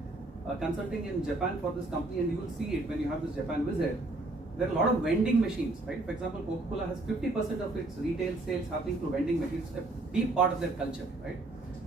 consulting in Japan for this company, and you will see it when you have this Japan visit. There are a lot of vending machines, right? For example, Coca-Cola has 50% of its retail sales happening through vending machines, a deep part of their culture, right?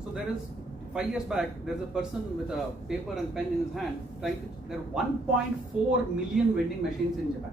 So there is, 5 years back, there's a person with a paper and pen in his hand there are 1.4 million vending machines in Japan,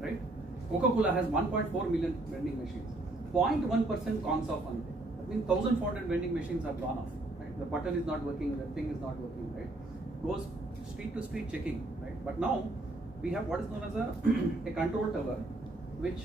right? Coca-Cola has 1.4 million vending machines. 0.1% cons off on it. That means 1,400 vending machines are gone off, right? The button is not working, the thing is not working, right? Goes street to street checking, right? But now, we have what is known as a control tower, which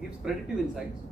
gives predictive insights.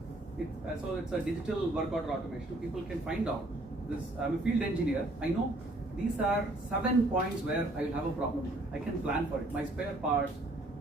So it's a digital work order automation. People can find out this. I'm a field engineer. I know these are 7 points where I will have a problem. I can plan for it. My spare parts,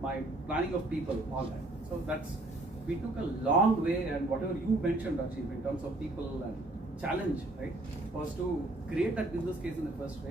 my planning of people, all that. So we took a long way, and whatever you mentioned, Rajiv, in terms of people and challenge, right, was to create that business case in the first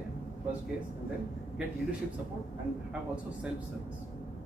case, and then get leadership support and have also self-service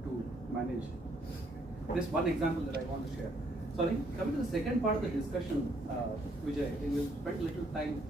to manage. Just one example that I want to share. Sorry, coming to the second part of the discussion, Vijay, I think we'll spend a little time.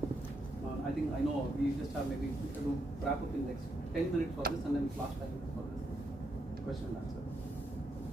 I think I know we just have maybe we have to wrap up in next 10 minutes for this and then last 5 minutes for this question and answer.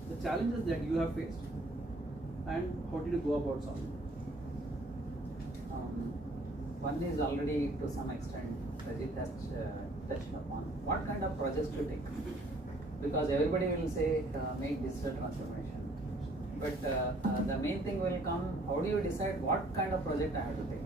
The challenges that you have faced and how did you go about solving? One is already to some extent Abhijit has touched upon. What kind of projects to take? Because everybody will say make digital transformation. But the main thing will come, how do you decide what kind of project I have to take?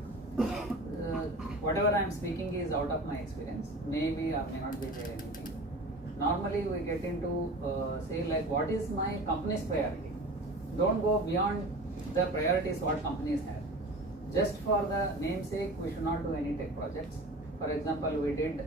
Whatever I am speaking is out of my experience. Maybe or may not be there anything. Normally we get into say like what is my company's priority? Don't go beyond the priorities what companies have. Just for the namesake, we should not do any tech projects. For example, we did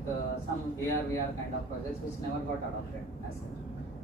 some AR/VR kind of projects which never got adopted as such.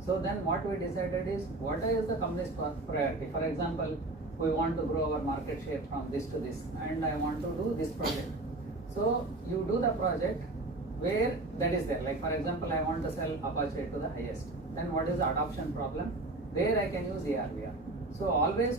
So then what we decided is, what is the company's priority? For example, we want to grow our market share from this to this and I want to do this project. So you do the project where that is there. Like for example, I want to sell Apache to the highest. Then what is the adoption problem? There I can use AR/VR. So always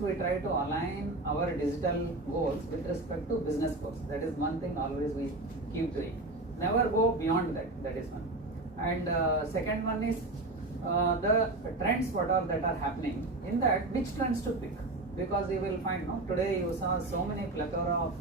we try to align our digital goals with respect to business goals. That is one thing always we keep doing. Never go beyond that. That is one. And second one is the trends that are happening. In that, which trends to pick? Because you will find today you saw so many plethora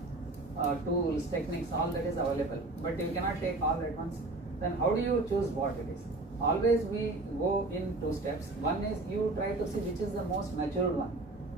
of tools, techniques, all that is available. But you cannot take all at once. Then how do you choose what it is? Always we go in 2 steps. One is you try to see which is the most matured one.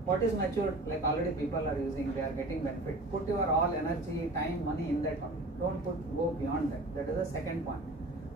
What is matured? Like already people are using, they are getting benefit. Put your all energy, time, money in that only. Don't go beyond that. That is the second point.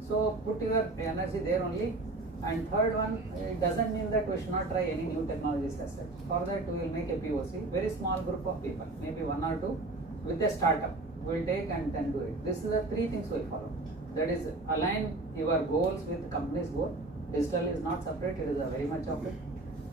So put your energy there only. And third one, it doesn't mean that we should not try any new technologies as such. For that we will make a POC, very small group of people, maybe 1 or 2, with a startup. We will take and then do it. This is the 3 things we follow. That is, align your goals with the company's goal. Digital is not separate, it is a very much of it.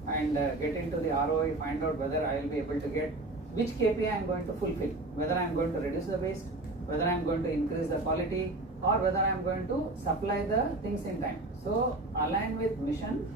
And get into the ROI, find out whether I will be able to get which KPI I am going to fulfill. Whether I am going to reduce the waste, whether I am going to increase the quality, or whether I am going to supply the things in time. So align with mission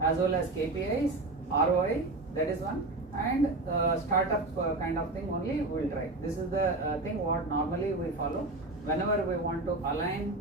as well as KPIs, ROI, that is one. And startup kind of thing only we will try. This is the thing what normally we follow whenever we want to align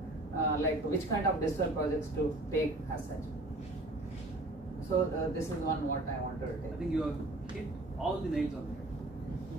like which kind of digital projects to take as such. So this is one what I wanted to take. I think you have hit all the nails on the head.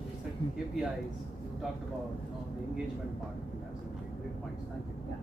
You said KPIs, you talked about the engagement part. Absolutely great points. Thank you. Yeah.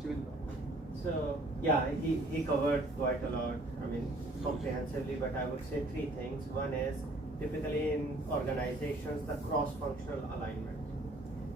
Srivastava. So yeah, he covered quite a lot, I mean comprehensively, but I would say 3 things. One is typically in organizations, the cross-functional alignment.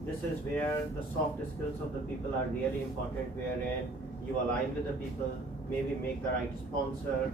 This is where the soft skills of the people are really important, wherein you align with the people, maybe make the right sponsor,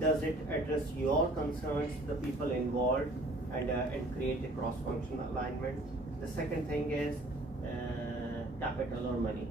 does it address your concerns, the people involved, and create a cross-functional alignment. The second thing is capital or money.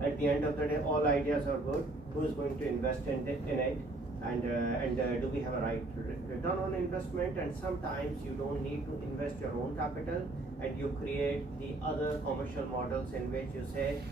At the end of the day, all ideas are good. Who is going to invest in it? And do we have a right return on investment? And sometimes you don't need to invest your own capital, and you create the other commercial models in which you say,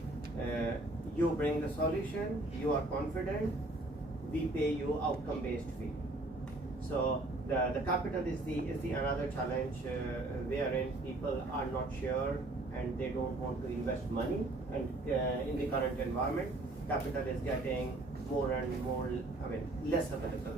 you bring the solution, you are confident, we pay you outcome-based fee. So the capital is the another challenge wherein people are not sure and they don't want to invest money, and in the current environment, capital is getting more and more, less available.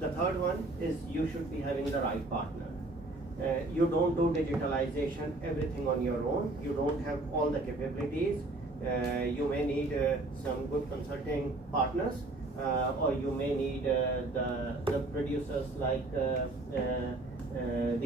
The third one is you should be having the right partner. You don't do digitalization, everything on your own. You don't have all the capabilities. You may need some good consulting partners, or you may need the producers like the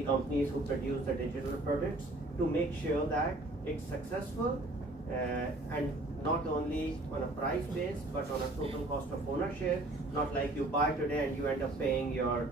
companies who produce the digital products to make sure that it's successful, and not only on a price base but on a total cost of ownership, not like you buy today and you end up paying your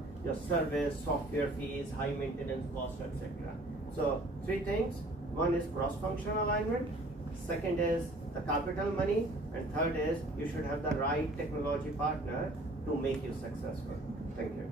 service, software fees, high maintenance costs, etc. So 3 things. One is cross-functional alignment, second is the capital money, and third is you should have the right technology partner to make you successful. Thank you.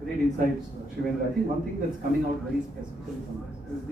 Great insights, Srivastava. I think one thing that's coming out very specifically from this is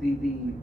the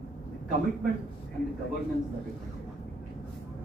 commitment and the governance that it requires.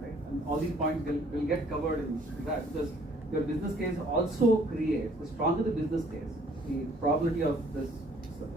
Right? And all these points will get covered in that, because your business case also creates, the stronger the business case, the probability of this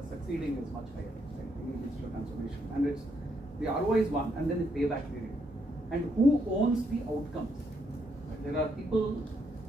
succeeding is much higher, right? Any digital transformation. And it's, the ROI is one, and then the payback period. And who owns the outcomes? Right? There are people,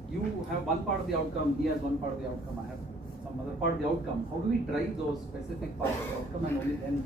you have one part of the outcome, he has one part of the outcome, I have some other part of the outcome. How do we drive those specific parts of the outcome, and only then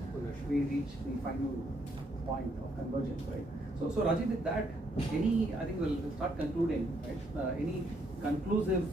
we reach the final point of convergence, right? So Rajiv, with that, I think we'll start concluding, right? Any conclusive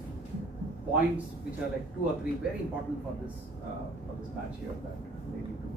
points which are like 2 or 3 very important for this batch here that they need to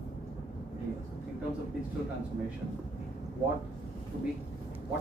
realize. In terms of digital transformation, what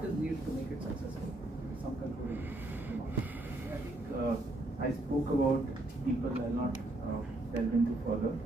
is needed to make it successful? Some concluding remarks. I think I spoke about people. I'll not delve into further.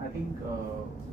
I think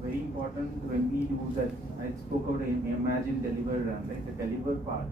very important when we do that. I spoke about imagine, deliver, run. Right, the deliver part,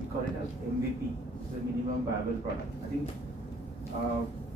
we call it as MVP, the minimum viable product. I think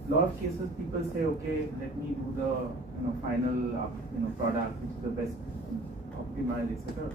lot of cases people say, okay, let me do the final product which is the best, optimized, etc.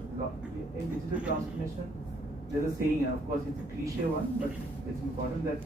In digital transformation, there's a saying, and of course it's a cliche one, but it's important that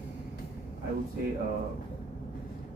I would say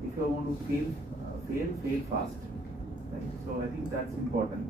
if you want to fail fast. Right? So I think that's important.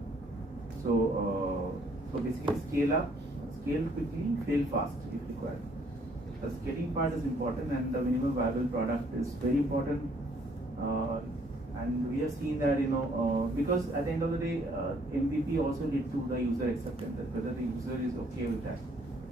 So basically scale quickly, fail fast if required. The scaling part is important, and the minimum viable product is very important. And we have seen that because at the end of the day, MVP also lead to the user acceptance, that whether the user is okay with that.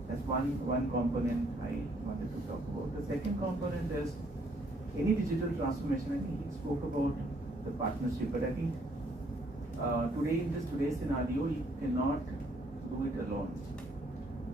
That's one component I wanted to talk about. The second component is any digital transformation. I think he spoke about the partnership, but I think today in today's scenario, you cannot do it alone.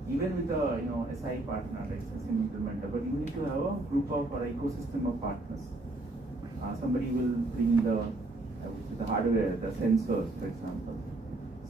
Even with a SI partner, like system implementer, but you need to have a group of or ecosystem of partners. Somebody will bring the hardware, the sensors, for example.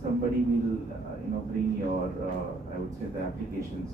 Somebody will bring your the applications.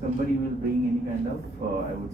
Somebody will bring any kind of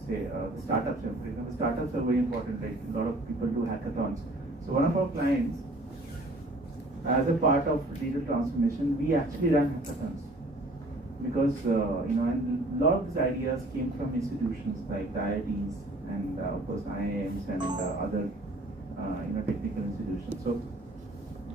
the startups. For example, startups are very important. Right? A lot of people do hackathons. So one of our clients, as a part of digital transformation, we actually run hackathons. Because and a lot of these ideas came from institutions like the IITs and of course IIMs and other technical institutions. So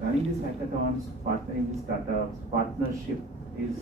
running these hackathons, partnering with startups, partnership is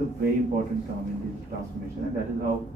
a very important term in digital transformation, and that is how.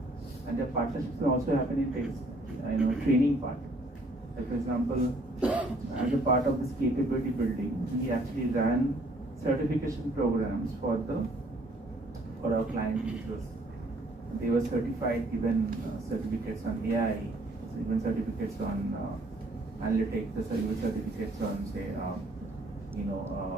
And the partnerships can also happen in training part. Like for example, as a part of this capability building, we actually ran certification programs for our client users. They were certified, given certificates on AI, even certificates on analytics, the certificates on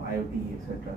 IoT, etc.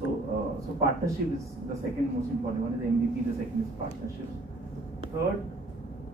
So partnership is the second most important one. Is MVP, the second is partnerships. Third,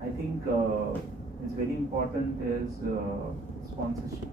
I think is very important is sponsorship.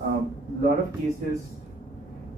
A lot of cases,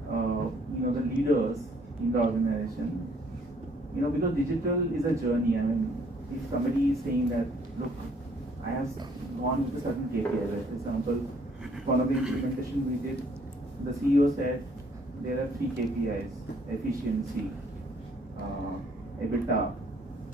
the leaders in the organization, because digital is a journey. I mean, if somebody is saying that, look, I have gone with a certain KPI, right? For example, one of the implementation we did, the CEO said there are 3 KPIs: efficiency, EBITDA,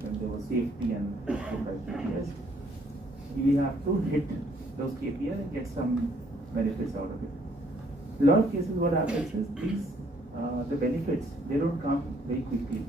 and there was safety and KPIs. We have to hit those KPIs and get some benefits out of it. A lot of cases, what happens is the benefits, they don't come very quickly.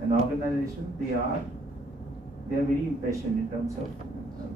An organization, they are very impatient in terms of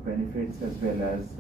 benefits as well as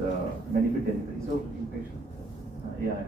benefit delivery. So impatient. Yeah.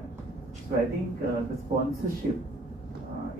So I think the sponsorship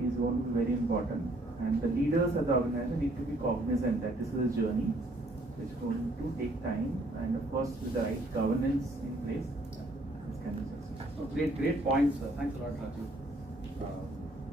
is going to be very important, and the leaders of the organization need to be cognizant that this is a journey which is going to take time, and of course with the right governance in place, this can be successful. Great points. Thanks a lot, Raju.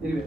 Anyway,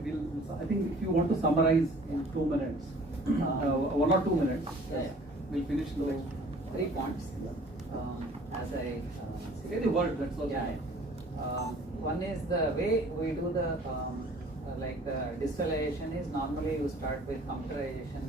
I think if you want to summarize in 2 minutes, 1 or 2 minutes, we'll finish in the next 3 points. As I say the word, that's also. One is the way we do the the digitalization is normally you start with computerization,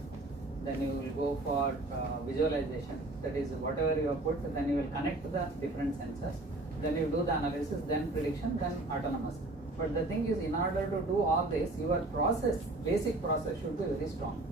then you will go for visualization. That is whatever you have put, then you will connect the different sensors, then you do the analysis, then prediction, then autonomous. But the thing is, in order to do all this, your process, basic process should be very strong.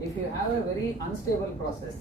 If you have a very unstable process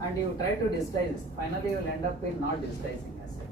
and you try to digitize, finally you will end up in not digitizing as such.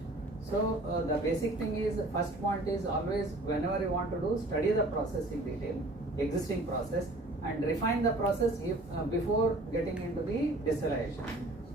So the basic thing is, first point is always, whenever you want to do, study the process in detail, existing process, and refine the process before getting into the digitalization.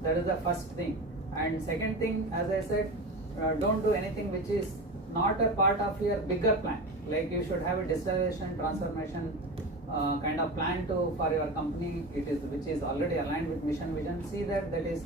That is the first thing. And second thing, as I said, don't do anything which is not a part of your bigger plan. Like you should have a digitalization transformation kind of plan for your company, which is already aligned with mission vision. See that is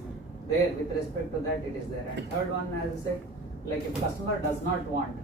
there with respect to that, it is there. And third one, as I said, like if customer does not want,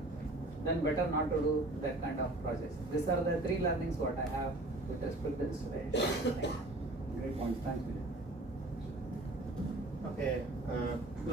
then better not to do that kind of projects. These are the three learnings what I have with respect to digitalization. Great points. Thanks, Vijay. Okay, a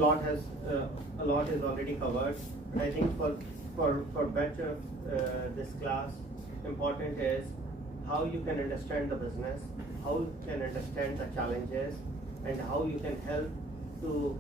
lot is already covered. But I think for better this class, important is how you can understand the business, how you can understand the challenges, and how you can help to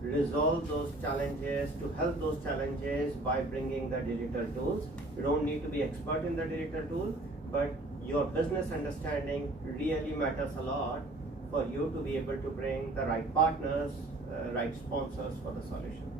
resolve those challenges, to help those challenges by bringing the digital tools. You don't need to be expert in the digital tool, but your business understanding really matters a lot for you to be able to bring the right partners, right sponsors for the solution.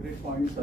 Great points,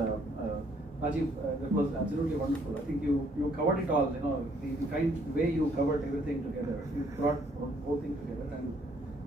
Rajiv. That was absolutely wonderful. I think you covered it all. The kind way you covered everything together. You brought both things together.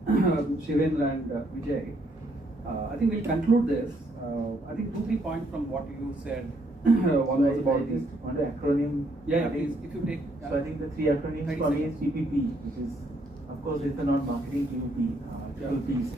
And Shivendra and Vijay, I think we'll conclude this. I think 2-3 points from what you said. One was about on the acronym. Yeah, please. If you take. So I think the 3 acronyms for me is PPP, which is, of course, it's a non-marketing PPP piece.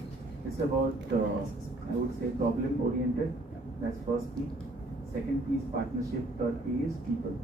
It's about, I would say, problem-oriented. That's first P. Second P is partnership. Third P is people.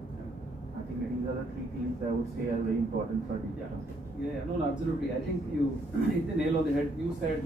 I think these are the 3 P's I would say are very important for digital. Yeah, no, absolutely. I think you hit the nail on the head. You said,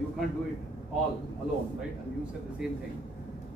you can't do it all alone, right? And you said the same thing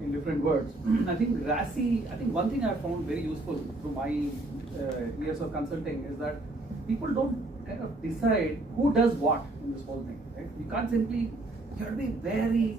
in different words. I think 𝗓𝗏, I think one thing I found very useful through my years of consulting is that people don't kind of decide who does what in this whole thing, right? You can't simply, you have to be very,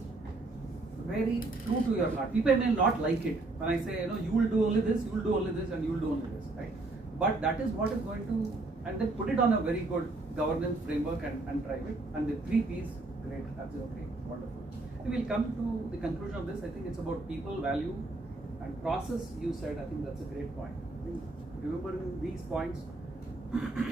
very true to your heart. People may not like it when I say, you will do only this, you will do only this, and you will do only this, right? But that is what is going to, and then put it on a very good governance framework and drive it. And the 3 P's, great, absolutely wonderful. We will come to the conclusion of this. I think it's about people, value, and process. You said, I think that's a great point. I think remembering these points,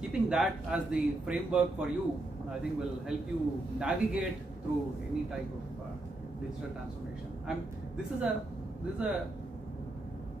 keeping that as the framework for you, I think will help you navigate through any type of digital transformation. And this is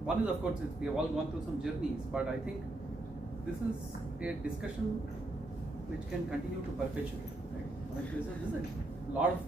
one is, of course, we have all gone through some journeys, but I think this is a discussion which can continue to perpetuate. Right? I mean, this is a lot of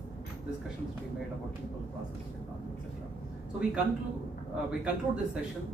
discussions to be made about people, process, technology, etc. So we conclude this session,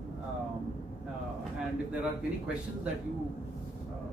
and if there are any questions that you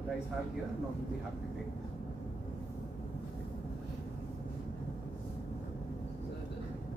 guys have here, we'll be happy to take.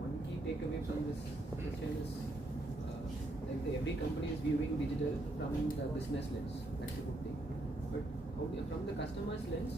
One key takeaway from this session is every company is viewing digital from the business lens. That's a good thing. But from the customer's lens,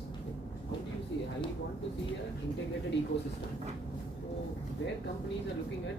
how do you see? How you want to see an integrated ecosystem? So where companies are looking at,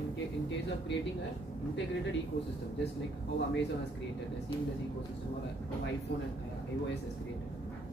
in case of creating an integrated ecosystem, just like how Amazon has created a seamless ecosystem, or how iPhone and iOS has created.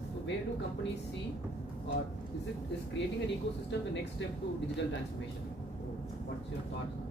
So where do companies see, or is creating an ecosystem the next step to digital transformation? So what's your thoughts on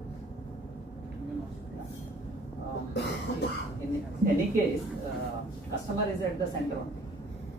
in any case, customer is at the center only.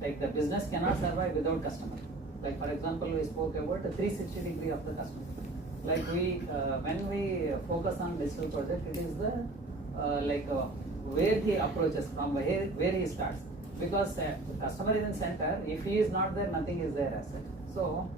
Like the business cannot survive without customer. Like for example, we spoke about the 360 degree of the customer. Like when we focus on digital project, it is the where he approaches from, where he starts. Because the customer is in center. If he is not there, nothing is there as such. So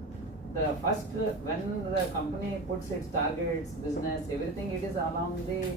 the first, when the company puts its targets, business, everything, it is along the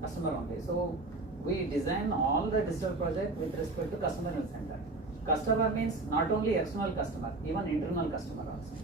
customer only. So we design all the digital project with respect to customer in the center. Customer means not only external customer, even internal customer also.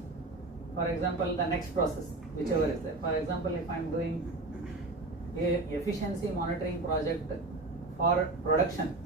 For example, the next process, whichever is there. For example, if I am doing a efficiency monitoring project for production,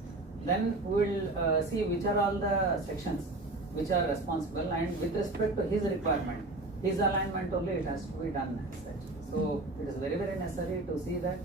then we will see which are all the sections which are responsible, and with respect to his requirement, his alignment only it has to be done as such. So it is very, very necessary to see that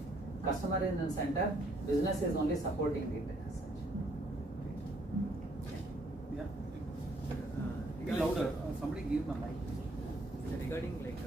customer is in the center, business is only supporting it as such. Yeah. Get louder. Somebody give my mic. Regarding like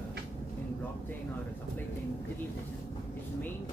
in blockchain or supply chain utilization, its main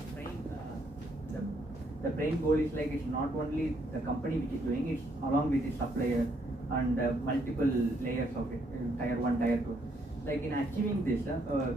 the brain goal is like it's not only the company which is doing it, along with its supplier and multiple layers of it, tier 1, tier 2. Like in achieving this,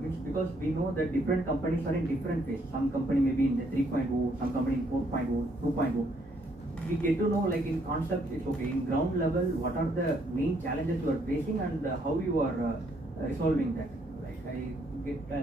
means because we know that different companies are in different phases. Some company may be in the 3.0, some company in 4.0, 2.0. We get to know, like in concept, it's okay. In ground level, what are the main challenges you are facing and how you are resolving that? Like I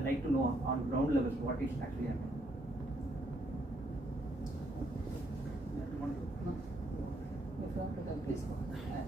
like to know on ground levels what is actually happening.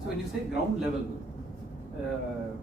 So when you say ground level,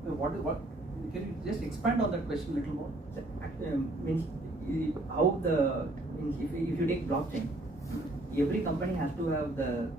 what can you just expand on that question a little more? Means how the means if you take blockchain, every company has to have the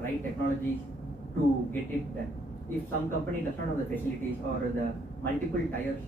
right technology to get it done. If some company does not have the facilities or the multiple tiers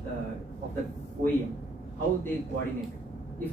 of the OEM, how they coordinate? If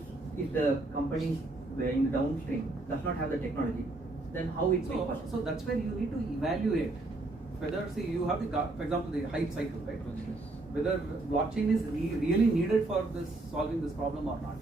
the company in the downstream does not have the technology, then how it's possible? So that's where you need to evaluate whether, see, you have the, for example, the hype cycle, right? Whether blockchain is really needed for this solving this problem or not.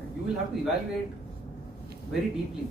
And you will have to evaluate very deeply.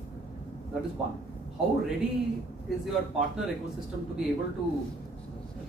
That is one. How ready is your partner ecosystem to be able to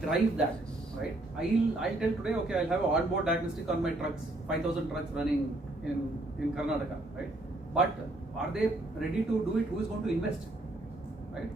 drive that, right? I'll tell today, okay, I'll have an onboard diagnostic on my trucks, 5,000 trucks running in Karnataka, right? But are they ready to do it? Who is going to invest, right?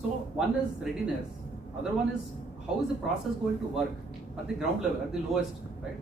So one is readiness. Other one is how is the process going to work at the ground level, at the lowest, right?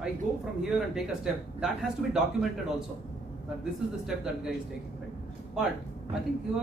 I go from here and take a step. That has to be documented also. That this is the step that guy is taking, right? But I think you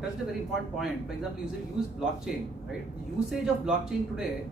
touched a very important point. For example, you said use blockchain, right? Usage of blockchain today,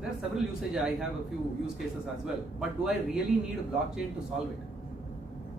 there are several usages. I have a few use cases as well. But do I really need a blockchain to solve it?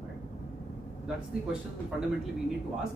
Right? That's the question that fundamentally we need to ask,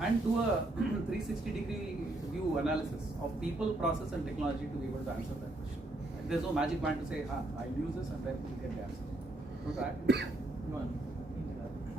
and do a 360-degree view analysis of people, process, and technology to be able to answer that question. Right? There's no magic wand to say, I'll use this and then we'll get the answer.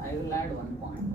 I will add one point.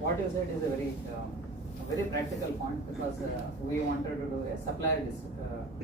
What you said is a very practical point, because we wanted to do a supplier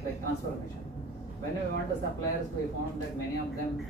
like transformation. When we want the suppliers, we found that many of them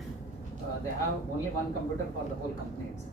they have only one computer for the whole company itself.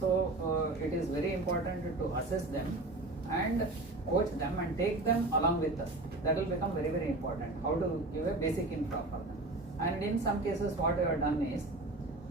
So it is very important to assess them and coach them and take them along with us. That will become very, very important. How to give a basic infra for them. And in some cases, what we have done is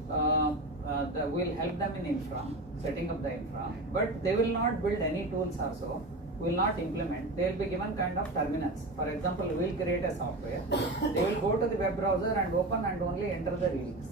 we'll help them in infra, setting up the infra, but they will not build any tools or so, will not implement. They will be given kind of terminals. For example, we will create a software. They will go to the web browser and open and only enter the links.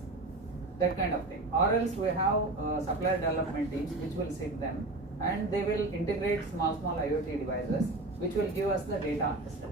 That kind of thing. Or else we have supplier development teams which will sit them and they will integrate small IoT devices which will give us the data as such.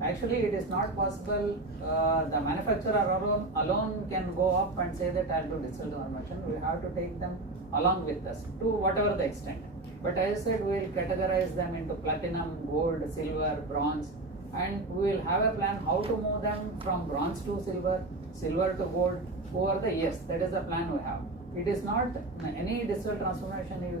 Actually, it is not possible. The manufacturer alone can go up and say that I'll do digital transformation. We have to take them along with us to whatever the extent. But as I said, we will categorize them into platinum, gold, silver, bronze, and we will have a plan how to move them from bronze to silver, silver to gold over the years. That is the plan we have. It is not any digital transformation you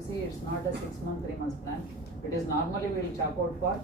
see, it's not a 6-month, 3 months plan. It is normally we will chop out for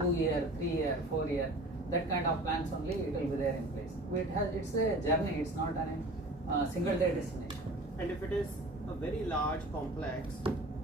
2 year, 3 year, 4 year, that kind of plans only it will be there in place. It's a journey, it's not a single day destination. And if it is a very large complex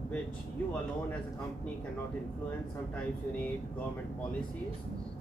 which you alone as a company cannot influence, sometimes you need government policies,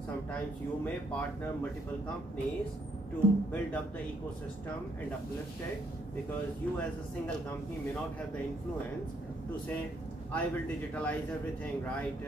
sometimes you may partner multiple companies to build up the ecosystem and uplift it, because you as a single company may not have the influence to say, I will digitalize everything, right,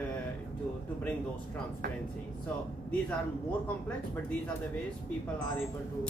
to bring those transparency. So these are more complex, but these are the ways people are able to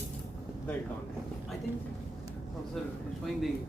build on it. I think, Professor, showing the,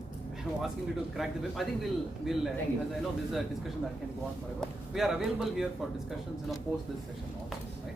asking me to crack the whip. I think we'll as I know this is a discussion that can go on forever. We are available here for discussions, post this session also, right?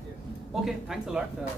Okay, thanks a lot. Well,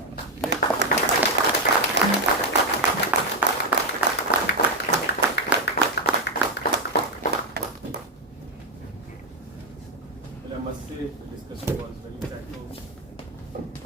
I must say the discussion was very insightful.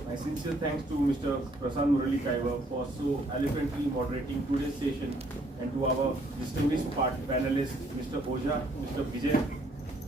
My sincere thanks to Mr. Prashanth 𝗵𝗵 for so eloquently moderating today's session, and to our distinguished panelists, Mr. Ojha, Mr. Vijay,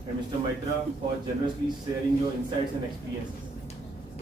and Mr. Maitra, for generously sharing your insights and experiences.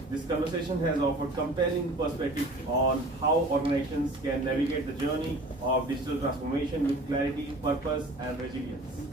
This conversation has offered compelling perspective on how organizations can navigate the journey of digital transformation with clarity, purpose, and resilience.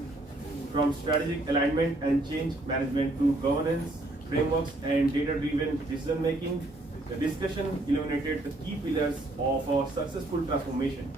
From strategic alignment and change management to governance, frameworks, and data-driven decision-making, the discussion illuminated the key pillars of a successful transformation.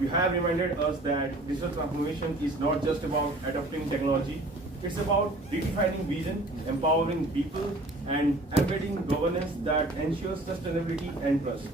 You have reminded us that digital transformation is not just about adopting technology, it's about redefining vision, empowering people, and embedding governance that ensures sustainability and trust.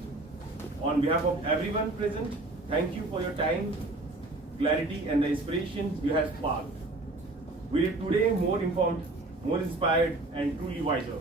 On behalf of everyone present, thank you for your time, clarity, and the inspiration you have sparked. We are today more informed, more inspired, and truly wiser.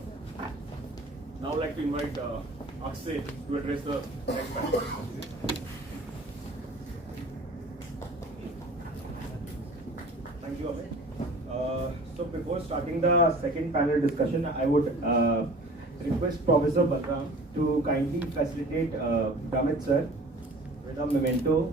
Now I'd like to invite Akshay to address the next panel. Thank you, Amit. So before starting the second panel discussion, I would request Professor 𝗵𝗏 to kindly facilitate Amit sir with a memento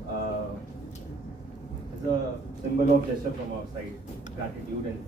as a symbol of gesture from our side, gratitude and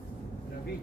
Ravi.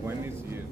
One is here.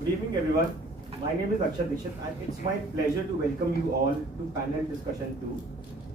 Good evening, everyone. My name is 𝗓𝗏 and it's my pleasure to welcome you all to panel discussion 2,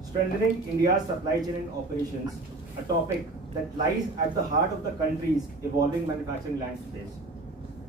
Strengthening India's Supply Chain and Operations, a topic that lies at the heart of the country's evolving manufacturing landscape.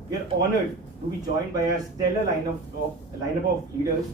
We are honored to be joined by a stellar lineup of leaders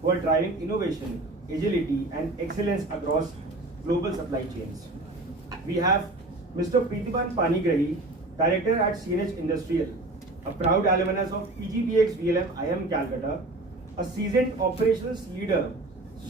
who are driving innovation, agility, and excellence across global supply chains. We have Mr. 𝗵𝗏𝗠 𝗠𝗃𝗄𝗅, Director at CNH Industrial, a proud alumnus of PGPEX-VLM IIM Calcutta, a seasoned operations leader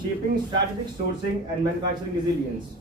shaping strategic sourcing and manufacturing resilience.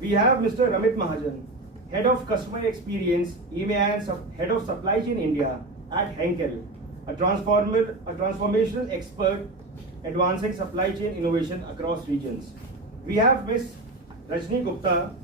We have Mr. Ramit Mahajan, Head of Customer Experience, EMEA and Head of Supply Chain India at Henkel, a transformational expert advancing supply chain innovation across regions. We have Ms. Rajni Gupta,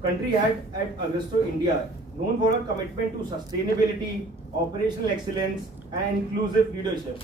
Country Head at Agusto India, known for her commitment to sustainability, operational excellence, and inclusive leadership.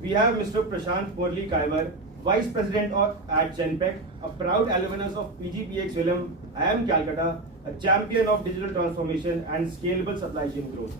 We have Mr. Prashanth 𝗵𝗲 Vice President at Genpact, a proud alumnus of PGPEX-VLM IIM Calcutta, a champion of digital transformation and scalable supply chain growth.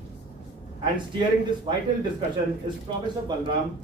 And steering this vital discussion is Professor 𝗵𝗏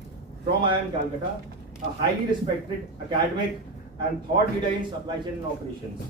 from IIM Calcutta, a highly respected academic and thought leader in supply chain and operations.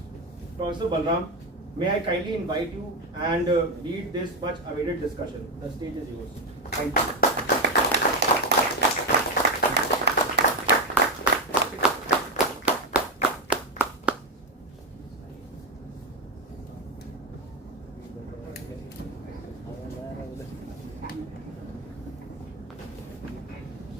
Professor 𝗵𝗏, may I kindly invite you and lead this much awaited discussion. The stage is yours. Thank you.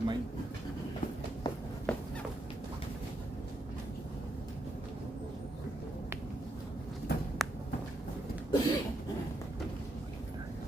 Mine.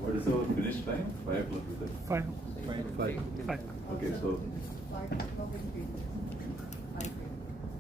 What is our finish time? 5 o'clock, is it? 5. 5. Okay, so.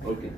Okay.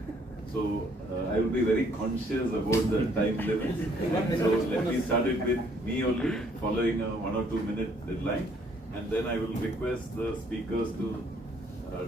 So I will be very conscious about the time limit. So let me start it with me only, following a 1 or 2 minute deadline, and then I will request the speakers to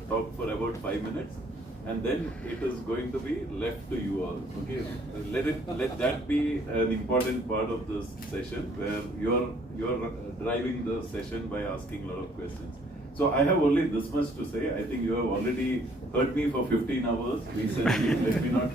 talk for about 5 minutes, and then it is going to be left to you all. Okay, let that be an important part of this session, where you're driving the session by asking a lot of questions. So I have only this much to say. I think you have already heard me for 15 hours recently. Let me not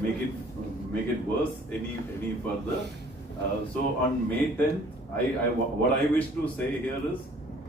make it worse any further. So on May 10th, what I wish to say here is,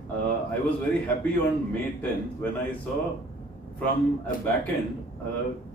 I was very happy on May 10th when I saw from a back end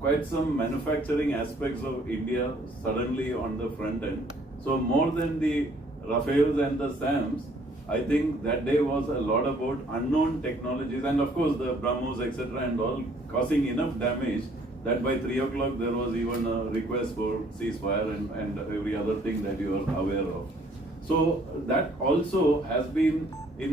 quite some manufacturing aspects of India suddenly on the front end. So more than the Rafales and the SAMs, I think that day was a lot about unknown technologies, and of course the BrahMos, etc. and all, causing enough damage that by 3 o'clock there was even a request for ceasefire and every other thing that you are aware of. So that also has been in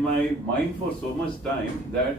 my mind for so much time, that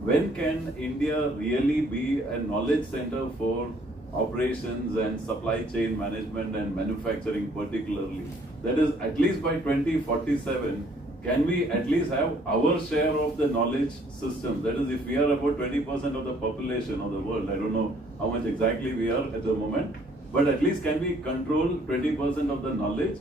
when can India really be a knowledge center for operations and supply chain management and manufacturing particularly? That is, at least by 2047, can we at least have our share of the knowledge system? That is, if we are about 20% of the population of the world, I don't know how much exactly we are at the moment, but at least can we control 20% of the knowledge?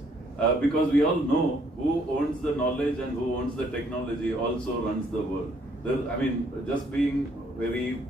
Because we all know who owns the knowledge and who owns the technology also runs the world. I mean, just being very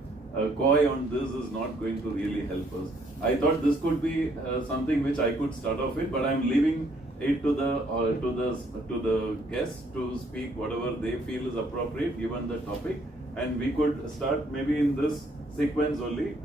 coy on this is not going to really help us. I thought this could be something which I could start off with, but I'm leaving it to the guests to speak whatever they feel is appropriate given the topic, and we could start maybe in this sequence only.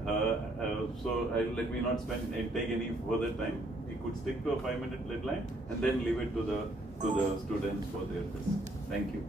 So let me not take any further time. We could stick to a 5-minute deadline and then leave it to the students for their tests. Thank you.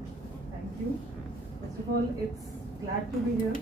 Thank you. First of all, it's glad to be here.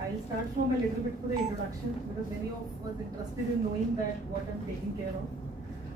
I'll start from a little bit for the introduction, because many of us interested in knowing that what I'm taking care of.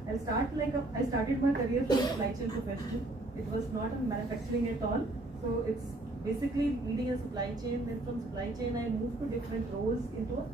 I started my career from supply chain profession. It was not in manufacturing at all. So it's basically leading a supply chain. Then from supply chain, I moved to different roles into a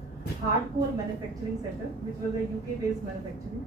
hardcore manufacturing center, which was a UK-based manufacturing.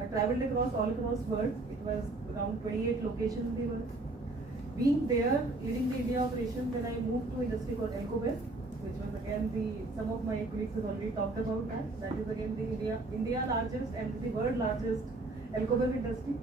I traveled all across world. It was around 28 locations we were. Being there, leading the India operations, then I moved to industry called 𝗘𝗃𝗄𝗃, which was again some of my colleagues have already talked about that. That is again the India largest and the world largest 𝗘𝗃𝗄𝗃 industry.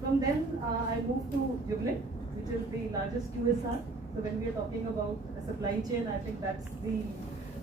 From then I moved to Jubilant, which is the largest QSR. So when we are talking about a supply chain, I think that's the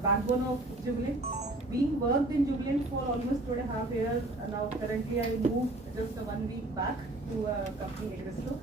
backbone of Jubilant. Being worked in Jubilant for almost 2.5 years, now currently I moved just 1 week back to a company 𝗘𝗃𝗄𝗃,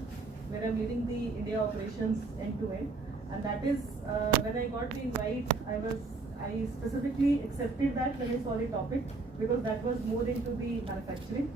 where I'm leading the India operations end to end. And that is when I got the invite, I specifically accepted that when I saw the topic, because that was more into the manufacturing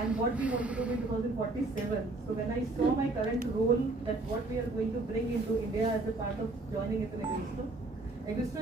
and what we wanted to do in 2047. So when I saw my current role, that what we are going to bring into India as a part of joining it in 𝗘𝗃𝗄𝗃